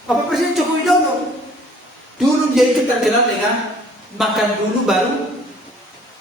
Bapak Presiden Joko Widodo. Dulu dia itu terkenal dengan makan dulu baru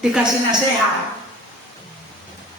dikasih nasihat.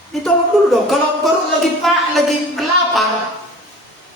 Ditolong dulu dong. Kalau perut lagi lapar,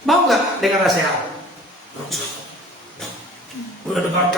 mau nggak dengar nasihat? Udah dengar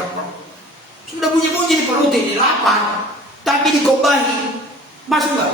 sudah bunyi-bunyi di perut ini lapar, tapi dikhotbahi, masuk nggak?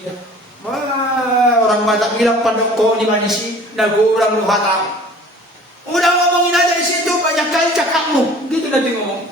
Iya. Wah, orang Batak bilang pandoko di mana sih? Nagurang lu hatam. Udah ngomongin aja di situ, banyak kali cakapmu. Gitu nanti ngomong.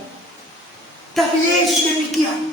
Tapi Yesus demikian.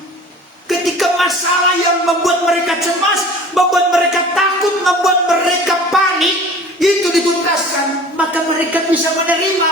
Ketika masalah yang membuat mereka cemas, membuat mereka takut, membuat mereka panik, itu dituntaskan, maka mereka bisa menerima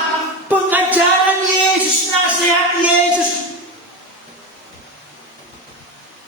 pengajaran Yesus, nasihat Yesus.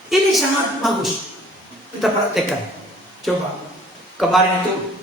Ini sangat bagus. Kita praktekkan. Coba. Kemarin itu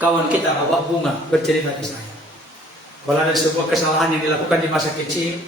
kawan kita Awak Bunga bercerita ke saya, kalau ada sebuah kesalahan yang dilakukan di masa kecil,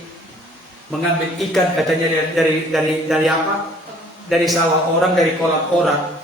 mengambil ikan katanya dari apa? Dari sawah orang, dari kolam orang.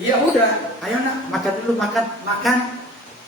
Ya udah, ayo nak makan dulu, makan.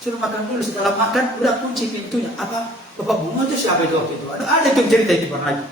Suruh makan dulu, setelah makan udah kunci pintunya. Apa? Bapak Bunga itu siapa itu waktu itu? Ada itu cerita itu Bang Haji.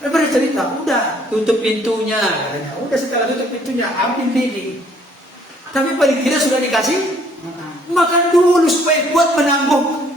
Mereka cerita, udah tutup pintunya katanya. Udah setelah tutup pintunya ambil lidi. Tapi paling tidak sudah dikasih makan dulu supaya buat menanggung.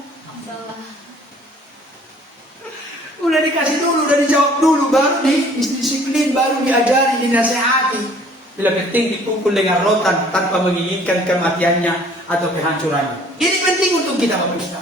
Udah dikasih dulu, udah dijawab dulu, baru disiplin. muslimin baru diajari, dinasehati. Bila penting dipukul dengan rotan tanpa menginginkan kematiannya atau kehancurannya. Ini penting untuk kita Bapak Ibu.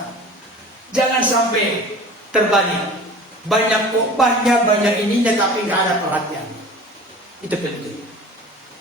Jangan sampai terbalik. Banyak khotbahnya, banyak ininya tapi nggak ada perhatian. Itu penting.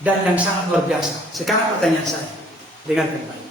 Dan yang sangat luar biasa. Sekarang pertanyaan saya dengan baik.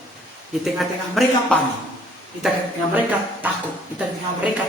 Di tengah-tengah mereka panik, di tengah-tengah mereka takut, di tengah-tengah mereka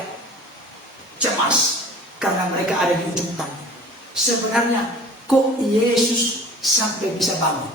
cemas karena mereka ada di ujung tanduk. Sebenarnya kok Yesus sampai bisa bangun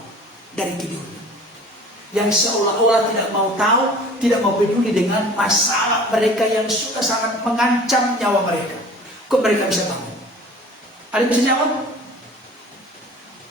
dari tidur? Yang seolah-olah tidak mau tahu, tidak mau peduli dengan masalah mereka yang sudah sangat mengancam nyawa mereka. Kok mereka bisa bangun? Ada yang bisa jawab?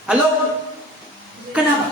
Halo? Kenapa?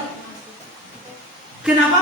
Kenapa?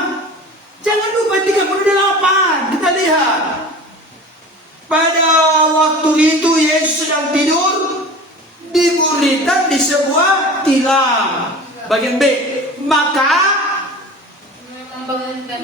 Jangan lupa 38. Kita lihat. Pada waktu itu Yesus sedang tidur diburikan di sebuah tilam. Bagian B. Maka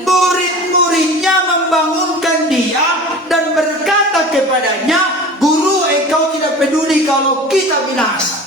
murid-muridnya membangunkan dia dan berkata kepadanya, Guru, engkau tidak peduli kalau kita binasa.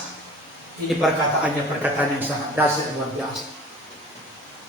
Ini perkataan yang sangat dasar dan luar biasa.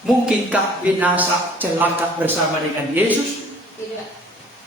Mungkinkah binasa celaka bersama dengan Yesus? Tidak.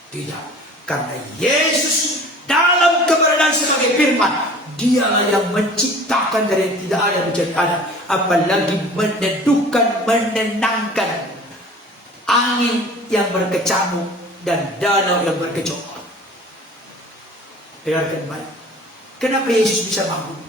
Tidak. Karena Yesus dalam keberadaan sebagai firman, dialah yang menciptakan dari yang tidak ada menjadi ada. Apalagi meneduhkan, menenangkan angin yang berkecamuk dan danau yang bergejolak. Dengarkan baik. Kenapa Yesus bisa bangun?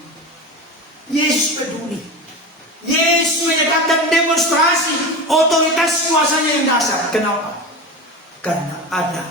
Yesus peduli. Yesus menyatakan demonstrasi otoritas kuasanya yang dasar. Kenapa? Karena ada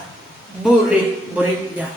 murid-muridnya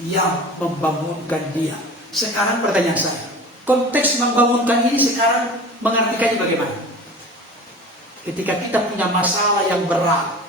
yang membangunkan dia. Sekarang pertanyaan saya, konteks membangunkan ini sekarang mengartikannya bagaimana? Ketika kita punya masalah yang berat,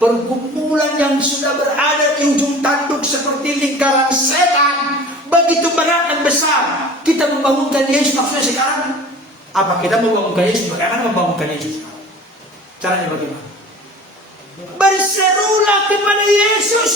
pergumulan yang sudah berada di ujung tanduk seperti lingkaran setan, begitu berat dan besar, kita membangunkan Yesus. Maksudnya sekarang, apa kita membangunkan Yesus? Bagaimana membangunkan Yesus? Caranya bagaimana? Berserulah kepada Yesus,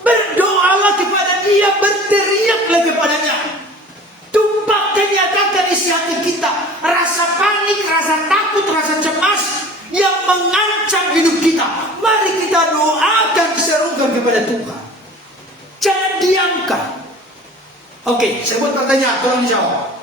berdoalah kepada dia, berteriaklah kepadanya. Tumpahkan, nyatakan isi hati kita, rasa panik, rasa takut, rasa cemas yang mengancam hidup kita. Mari kita doakan, serukan kepada Tuhan. Jangan diamkan. Oke, saya buat pertanyaan, tolong jawab.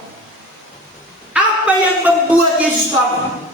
Apa yang membuat Yesus bangun?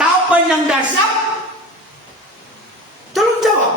Tahu yang dasar? Tolong jawab.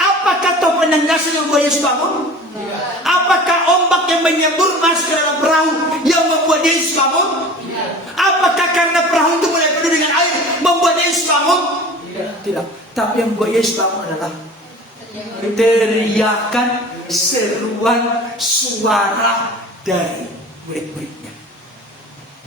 Apakah topan yang dasar yang membuat Yesus bangun? Tidak. Apakah ombak yang menyembur masuk ke dalam perahu yang membuat Yesus bangun? Tidak. Apakah karena perahu itu mulai penuh dengan air membuat Yesus bangun? Tidak. Tapi yang membuat Yesus bangun adalah teriakan, seruan, suara dari murid-muridnya.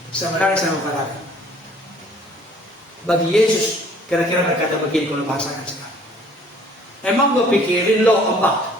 Sebenarnya saya mau katakan, bagi Yesus kira-kira berkata begini kalau bahasakan sekarang. Emang gue pikirin lo ombak?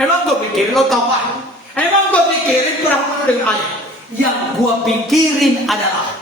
Emang gue pikirin lo topan? Emang gue pikirin perahu dengan air? Yang gue pikirin adalah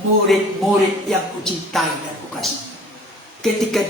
murid-murid yang kucintai dan kukasih. Ketika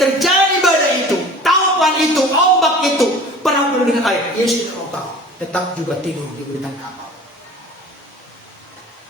terjadi badai itu, taupan itu, ombak itu, perahu dengan air, Yesus tidak mau tahu, tetap juga tidur di barisan kapal.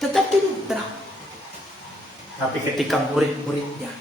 Tetap tidur, tenang. Tapi ketika murid-muridnya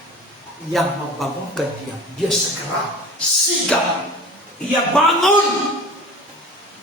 yang membangunkan dia segera sigap, ia bangun,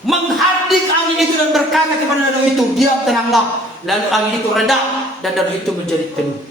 menghardik angin itu dan berkata kepada danau itu, diam, tenanglah. Lalu angin itu reda dan danau itu menjadi teduh.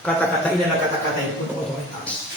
Kata-kata ini adalah kata-kata yang penuh otoritas.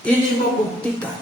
Ini membuktikan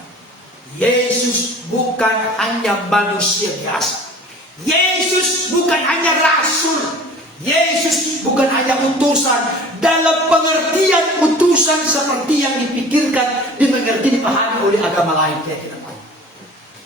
Yesus bukan hanya manusia biasa. Yesus bukan hanya rasul. Yesus bukan hanya utusan dalam pengertian utusan seperti yang dipikirkan, dimengerti, dipahami oleh agama lain.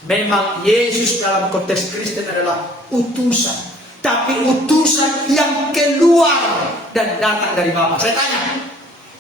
Memang Yesus dalam konteks Kristen adalah utusan, tapi utusan yang keluar dan datang dari Bapa. Saya tanya,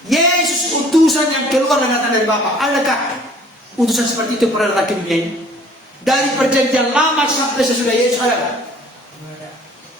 Yesus utusan yang keluar dan datang dari Bapa, adakah utusan seperti itu pernah datang ke dunia ini? Dari perjanjian lama sampai sesudah Yesus ada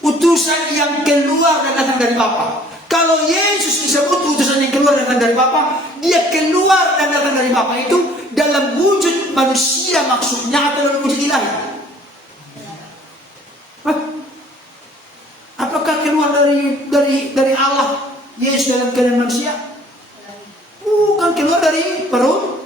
utusan yang keluar dan datang dari Bapa. Kalau Yesus disebut utusan yang keluar dan datang dari Bapa, dia keluar dan datang dari Bapa itu dalam wujud manusia maksudnya atau dalam wujud ilahi? keluar dari Allah, Yesus dalam keadaan manusia? Bukan keluar dari perut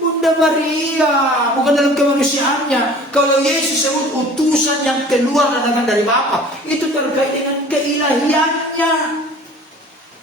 Bunda Maria, bukan dalam kemanusiaannya. Kalau Yesus sebut utusan yang keluar dari Bapa, itu terkait dengan keilahiannya,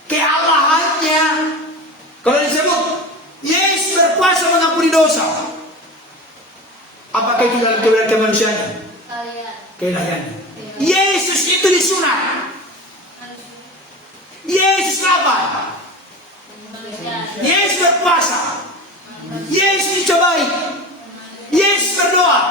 kealahannya. Kalau disebut Yesus berkuasa mengampuni dosa, apakah itu dalam kemanusiaannya? Keilahiannya. Yesus itu disunat. Yesus apa? Yesus berpuasa. Yesus dicobai. Yesus berdoa.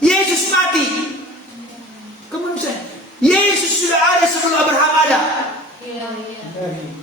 Yesus mati. Kemanusiaan. Yesus sudah ada sebelum Abraham ada.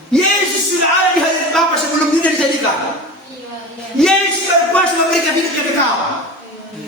Yesus sudah ada di hadirat Bapa sebelum dunia dijadikan. Yesus berkuasa memberikan hidup yang kekal.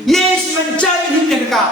Yesus mencari hidup yang kekal.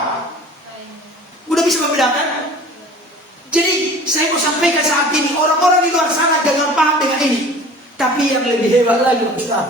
Udah bisa membedakan? Jadi saya mau sampaikan saat ini, orang-orang di luar sana jangan paham dengan ini. Tapi yang lebih hebat lagi, Ustaz,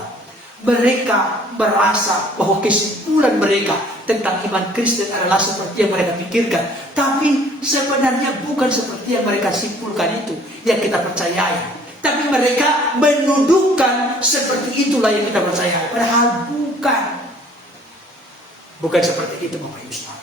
mereka merasa bahwa kesimpulan mereka tentang iman Kristen adalah seperti yang mereka pikirkan. Tapi sebenarnya bukan seperti yang mereka simpulkan itu, yang kita percayai. Tapi mereka menuduhkan seperti itulah yang kita percayai. Padahal bukan. Bukan seperti itu, Bapak Ibu Saudara.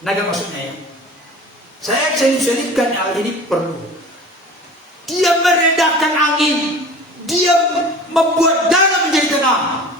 Naga maksudnya ya. Saya selipkan hal ini perlu. Dia meredakan angin. Dia membuat danau menjadi tenang.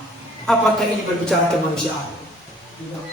Apakah ini berbicara kemanusiaan? Tidak.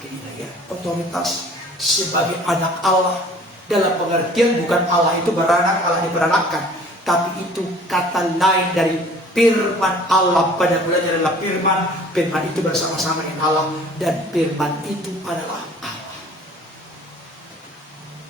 Keilahian, otoritas sebagai anak Allah. Dalam pengertian bukan Allah itu beranak, Allah diperanakkan. Tapi itu kata lain dari firman Allah. Pada mulanya adalah firman. Firman itu bersama-sama dengan Allah. Dan firman itu adalah Allah.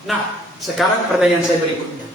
Nah, sekarang pertanyaan saya berikutnya.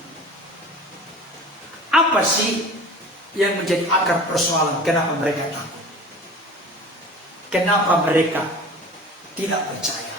Apa sih yang menjadi akar persoalan? Kenapa mereka takut? Kenapa mereka tidak percaya?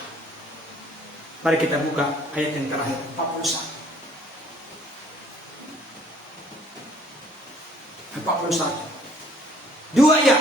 Mari kita buka ayat yang terakhir, 41. 41. Dua ya.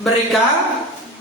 Mereka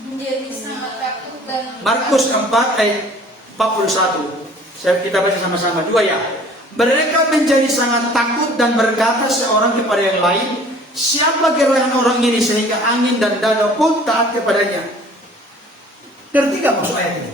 menjadi sangat takut dan Markus 4 ayat 41. Kita baca sama-sama. Dua ya. Mereka menjadi sangat takut dan berkata seorang kepada yang lain, siapa gerangan orang ini sehingga angin dan danau pun taat kepadanya? Ngerti gak maksud ayat ini?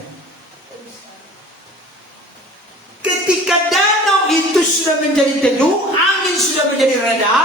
Ketika danau itu sudah menjadi teduh, angin sudah menjadi reda,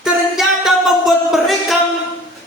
ternyata membuat mereka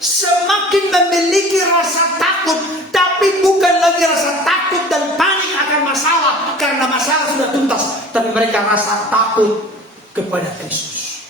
semakin memiliki rasa takut. Tapi bukan lagi rasa takut dan panik akan masalah, karena masalah sudah tuntas. Tapi mereka rasa takut kepada Kristus.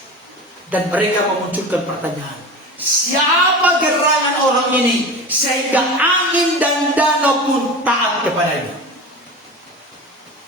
Dan mereka memunculkan pertanyaan, siapa gerangan orang ini sehingga angin dan danau pun taat kepadanya?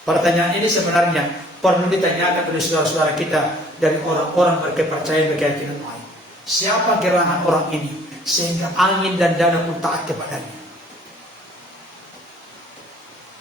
Pertanyaan ini sebenarnya perlu ditanyakan oleh saudara-saudara kita dari orang-orang berkepercayaan berkeyakinan lain. Siapa gerangan orang ini sehingga angin dan danau pun taat kepadanya?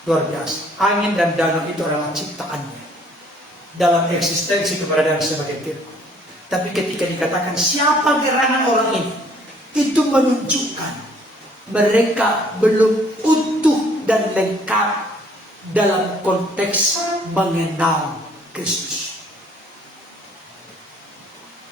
Luar biasa. Angin dan danau itu adalah ciptaannya dalam eksistensi keberadaan sebagai firman. Tapi ketika dikatakan siapa gerangan orang ini, itu menunjukkan mereka belum utuh dan lengkap dalam konteks mengenal Kristus.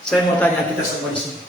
Saya mau tanya kita semua di sini.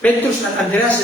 Petrus dan Andreas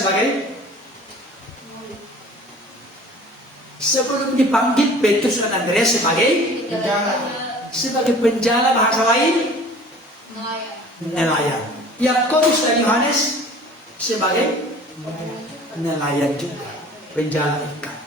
sebelum dipanggil Petrus dan Andreas sebagai penjala, bahasa lain nelayan. Yakobus dan Yohanes sebagai nelayan juga, penjala ikan.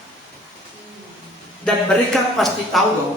Dan mereka pasti tahu dong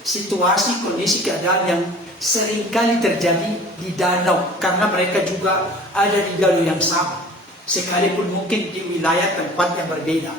situasi, kondisi, keadaan yang seringkali terjadi di danau, karena mereka juga ada di danau yang sama, sekalipun mungkin di wilayah tempat yang berbeda,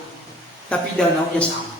tapi danaunya sama.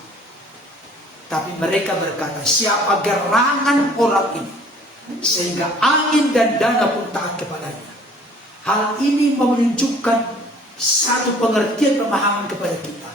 Tapi mereka berkata, siapa gerangan orang ini sehingga angin dan danau pun taat kepadanya? Hal ini menunjukkan satu pengertian pemahaman kepada kita.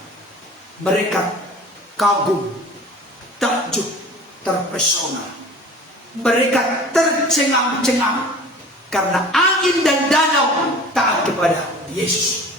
Mereka kagum, takjub, terpesona. Mereka tercengang-cengang karena angin dan danau taat kepada Yesus.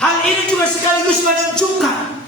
Hal ini juga sekaligus menunjukkan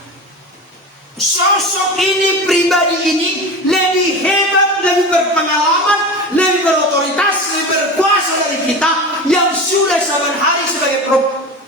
Sosok ini, pribadi ini lebih hebat, lebih berpengalaman, lebih berotoritas, lebih berkuasa dari kita yang sudah saban hari sebagai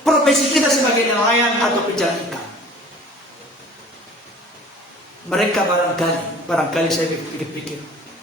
profesi kita sebagai nelayan atau penjalan ikan. Mereka barangkali saya pikir-pikir,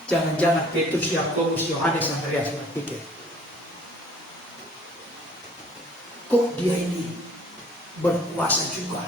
jangan-jangan Petrus, Yakobus, Yohanes, Andreas berpikir, kok dia ini berkuasa juga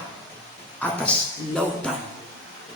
atas lautan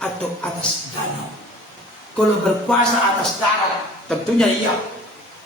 atau atas danau? Kalau berkuasa atas darat, tentunya iya.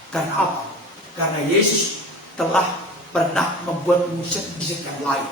Karena apa? Karena Yesus telah pernah membuat mujizat yang lain.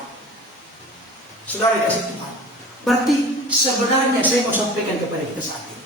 Saudara kasih Tuhan. Berarti sebenarnya saya mau sampaikan kepada kita saat ini,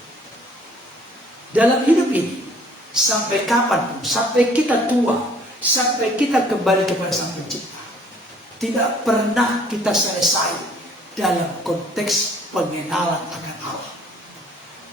dalam hidup ini, sampai kapan, sampai kita tua, sampai kita kembali kepada Sang Pencipta, tidak pernah kita selesai dalam konteks pengenalan akan Allah.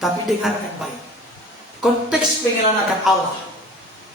Tapi dengarkan baik, konteks pengenalan akan Allah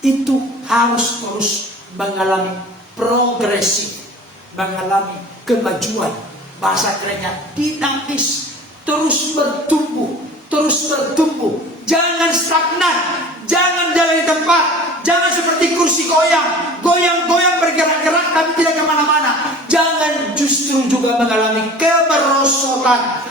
itu harus terus mengalami progresif, mengalami kemajuan. Bahasa kerennya dinamis, terus bertumbuh, terus bertumbuh. Jangan stagnan, jangan jalan di tempat, jangan seperti kursi goyang, goyang-goyang bergerak-gerak tapi tidak kemana-mana. Jangan justru juga mengalami kemerosotan,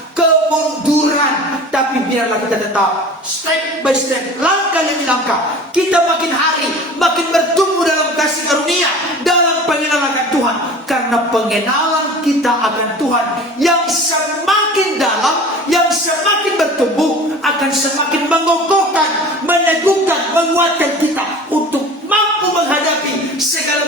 kemunduran, tapi biarlah kita tetap step by step, langkah demi langkah. Kita makin hari makin bertumbuh dalam kasih karunia, dalam pengenalan akan Tuhan. Karena pengenalan kita akan Tuhan yang semakin dalam, yang semakin bertumbuh, akan semakin mengokohkan, meneguhkan, menguatkan kita untuk mampu menghadapi segala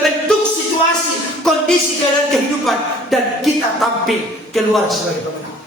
bentuk situasi, kondisi dalam kehidupan, dan kita tampil keluar sebagai pemenang.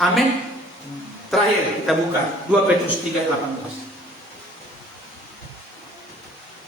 Amin. Terakhir kita buka 2 Petrus 3:18.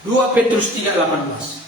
2 Petrus 3:18.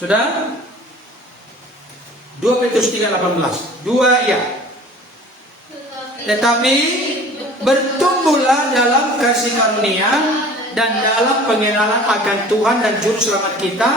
Sudah? 2 Petrus 3:18. 2 ya. Tetapi bertumbuhlah dalam kasih karunia dan dalam pengenalan akan Tuhan dan Juru Selamat kita,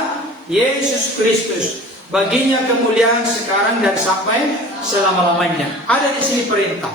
Yesus Kristus. Baginya kemuliaan sekarang dan sampai selama-lamanya. Ada di sini perintah.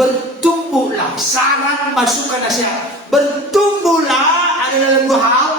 Bertumbuhlah, saran, masukan, nasihat. Bertumbuhlah ada dalam 2 hal,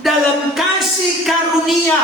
dalam kasih karunia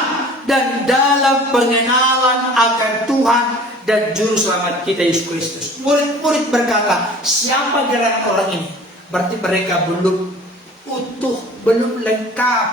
dan dalam pengenalan akan Tuhan dan Juru Selamat kita Yesus Kristus. Murid-murid berkata, siapa gerangan orang ini? Berarti mereka belum utuh, belum lengkap,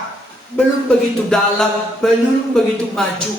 belum begitu dalam, belum begitu maju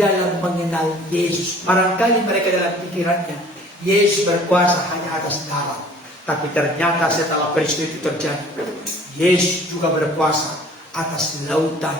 dalam mengenal Yesus. Barangkali mereka dalam pikirannya, Yesus berkuasa hanya atas darat. Tapi ternyata setelah peristiwa itu terjadi, Yesus juga berkuasa atas lautan,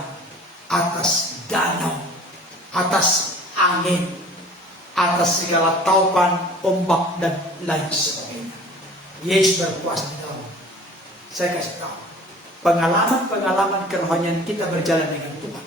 atas danau, atas angin, atas segala taupan, ombak, dan lain sebagainya. Yesus berkuasa di dalam. Saya kasih tahu, pengalaman-pengalaman kerohanian kita berjalan dengan Tuhan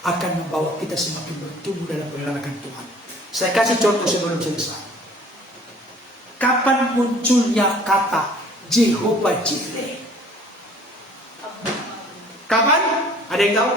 akan membawa kita semakin bertumbuh dalam pengenalan Tuhan. Saya kasih contoh sebelum selesai. Kapan munculnya kata Jehovah Jireh? Kapan? Ada yang tahu?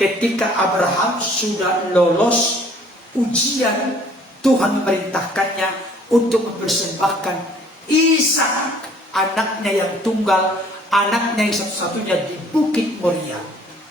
Ketika Abraham sudah lolos ujian, Tuhan memerintahkannya untuk mempersembahkan Ishak, anaknya yang tunggal, anaknya yang satu-satunya di Bukit Moria.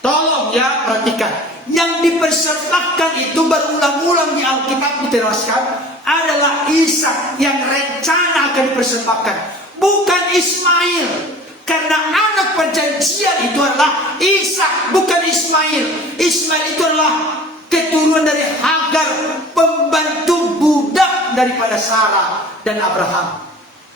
Tolong ya, perhatikan. Yang dipersembahkan itu berulang-ulang di Alkitab diteruskan adalah Ishak yang rencana akan dipersembahkan, bukan Ismail. Karena anak perjanjian itu adalah Ishak, bukan Ismail. Ismail itu adalah keturunan dari Hagar, pembantu budak daripada Sarah dan Abraham.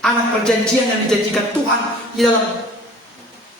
Anak perjanjian yang dijanjikan Tuhan di dalam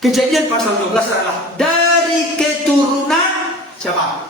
Kejadian pasal 12 adalah dari keturunan siapa?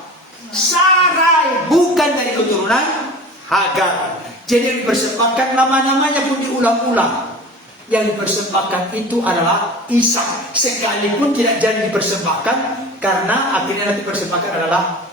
Sarai, bukan dari keturunan Hagar. Jadi yang dipersembahkan nama-namanya pun diulang-ulang. Yang dipersembahkan itu adalah Ishak, sekalipun tidak jadi dipersembahkan, karena akhirnya nanti dipersembahkan adalah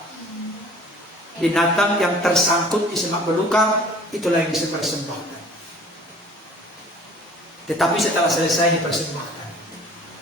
binatang yang tersangkut di semak belukar, itulah yang dipersembahkan. Tetapi setelah selesai dipersembahkan,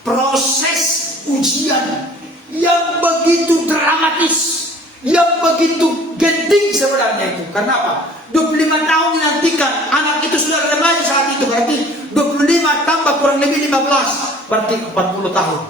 proses ujian yang begitu dramatis, yang begitu genting sebenarnya itu. Karena apa? 25 tahun dinantikan. Anak itu sudah remaja saat itu. Berarti 25 tambah kurang lebih 15. Berarti 40 tahun.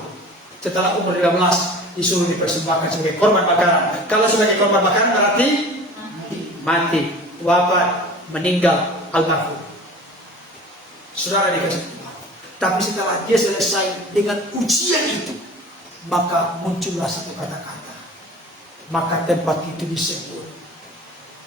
Setelah umur 15 disuruh dipersembahkan sebagai korban bakaran. Kalau sebagai korban bakaran berarti mati, wafat, meninggal, almarhum. Saudara dikasih Tuhan. Tapi setelah dia selesai dengan ujian itu, maka muncullah satu kata-kata. Maka tempat itu disebut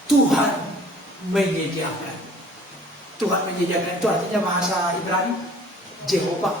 Tuhan menyediakan. Tuhan menyediakan itu artinya bahasa Ibrani Jehovah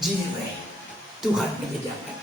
Jireh. Tuhan menyediakan.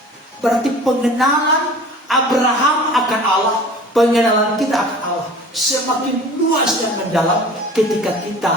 Berarti pengenalan Abraham akan Allah, pengenalan kita akan Allah semakin luas dan mendalam ketika kita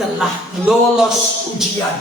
telah lolos ujian,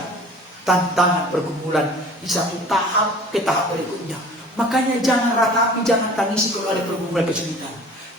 tantangan, pergumulan di satu tahap ke tahap berikutnya. Makanya jangan ratapi, jangan tangisi kalau ada pergumulan kesulitan.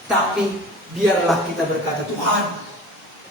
Tapi biarlah kita berkata, Tuhan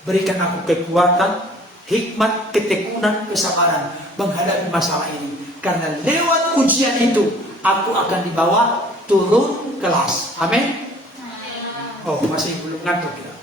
berikan aku kekuatan, hikmat, ketekunan, kesabaran menghadapi masalah ini. Karena lewat ujian itu aku akan dibawa turun kelas. Amin. Oh, masih belum ngantuk ya?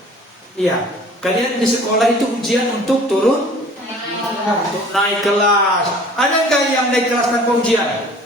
Iya. Kalian di sekolah itu ujian untuk turun, untuk naik kelas. Ada nggak yang naik kelas tanpa ujian?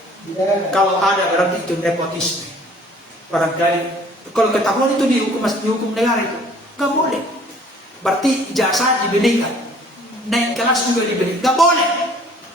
Kalau ada berarti itu nepotisme. Barangkali kalau ketahuan itu dihukum negara itu nggak boleh. Berarti ijazah diberikan, naik kelas juga diberi. Nggak boleh.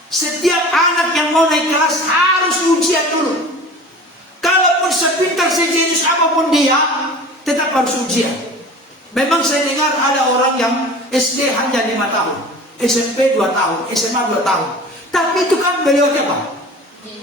Setiap anak yang mau naik kelas harus ujian dulu. Kalaupun sepintar sejenius apapun dia, tetap harus ujian. Memang saya dengar ada orang yang SD hanya 5 tahun, SMP 2 tahun, SMA 2 tahun. Tapi itu kan beliau apa?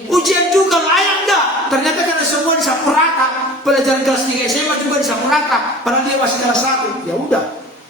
Ujian juga layak enggak? Ternyata karena semua disapu rata. Pelajaran kelas 3 SMA juga disapu rata. Padahal dia masih kelas 1. Ya udah.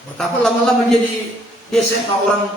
Betapa lama-lama jadi dia SMA orang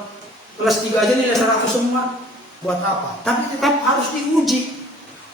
kelas 3 aja nilai 100 semua. Buat apa? Tapi tetap harus diuji.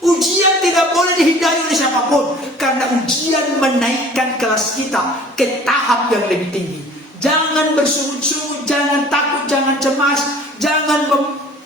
Ujian tidak boleh dihindari oleh siapapun. Karena ujian menaikkan kelas kita ke tahap yang lebih tinggi. Jangan bersungut-sungut, jangan takut, jangan cemas, jangan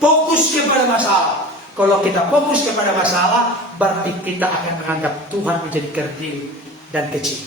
fokus kepada masalah. Kalau kita fokus kepada masalah, berarti kita akan menganggap Tuhan menjadi kerdil dan kecil.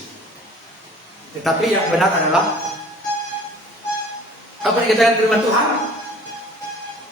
Tetapi yang benar adalah apa yang dikatakan firman Tuhan?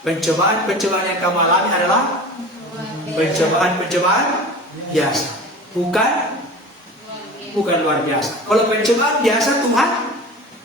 Pencobaan-pencobaan yang kamu alami adalah pencobaan-pencobaan biasa, bukan luar biasa. Kalau pencobaan biasa Tuhan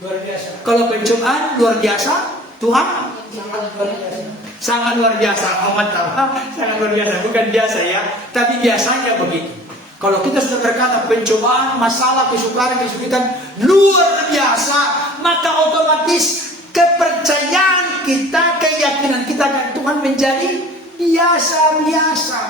Luar biasa. Kalau pencobaan luar biasa Tuhan Sangat luar biasa. sangat luar biasa. Oh, mantap. Sangat luar biasa, bukan biasa ya, tapi biasanya begitu. Kalau kita sudah berkata pencobaan, masalah, kesulitan luar biasa, maka otomatis kepercayaan kita, keyakinan kita akan Tuhan menjadi biasa-biasa,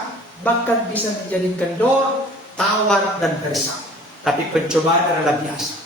bahkan bisa menjadi kendor, tawar, dan bersam. Tapi pencobaan adalah biasa.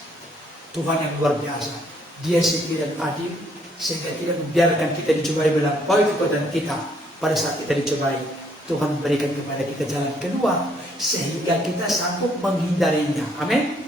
Tuhan yang luar biasa, Dia setia dan adil, sehingga tidak membiarkan kita dicobai melampaui kekuatan kita. Pada saat kita dicobai, Tuhan memberikan kepada kita jalan keluar, sehingga kita sanggup menghindarinya. Amin.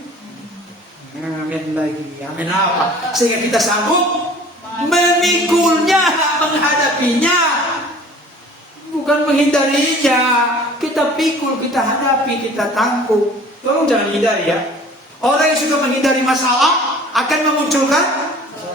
Amin lagi. Amin apa? Sehingga kita sanggup memikulnya, menghadapinya, bukan menghindarinya. Kita pikul, kita hadapi, kita tangguh. Tolong jangan hindari ya. Orang yang suka menghindari masalah akan memunculkan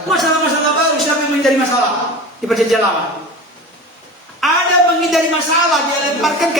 masalah-masalah baru. Siapa yang menghindari masalah di perjanjian lama? Ada menghindari masalah, dia lemparkan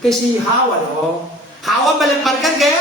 ke si Hawa dong. Hawa melemparkan ke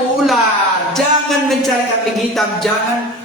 ular. Jangan mencari kambing hitam, jangan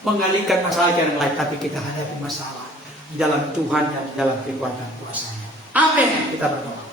mengalihkan masalah ke yang lain, tapi kita hadapi masalah di dalam Tuhan dan di dalam kekuatan kuasa-Nya. Amin. Kita berdoa.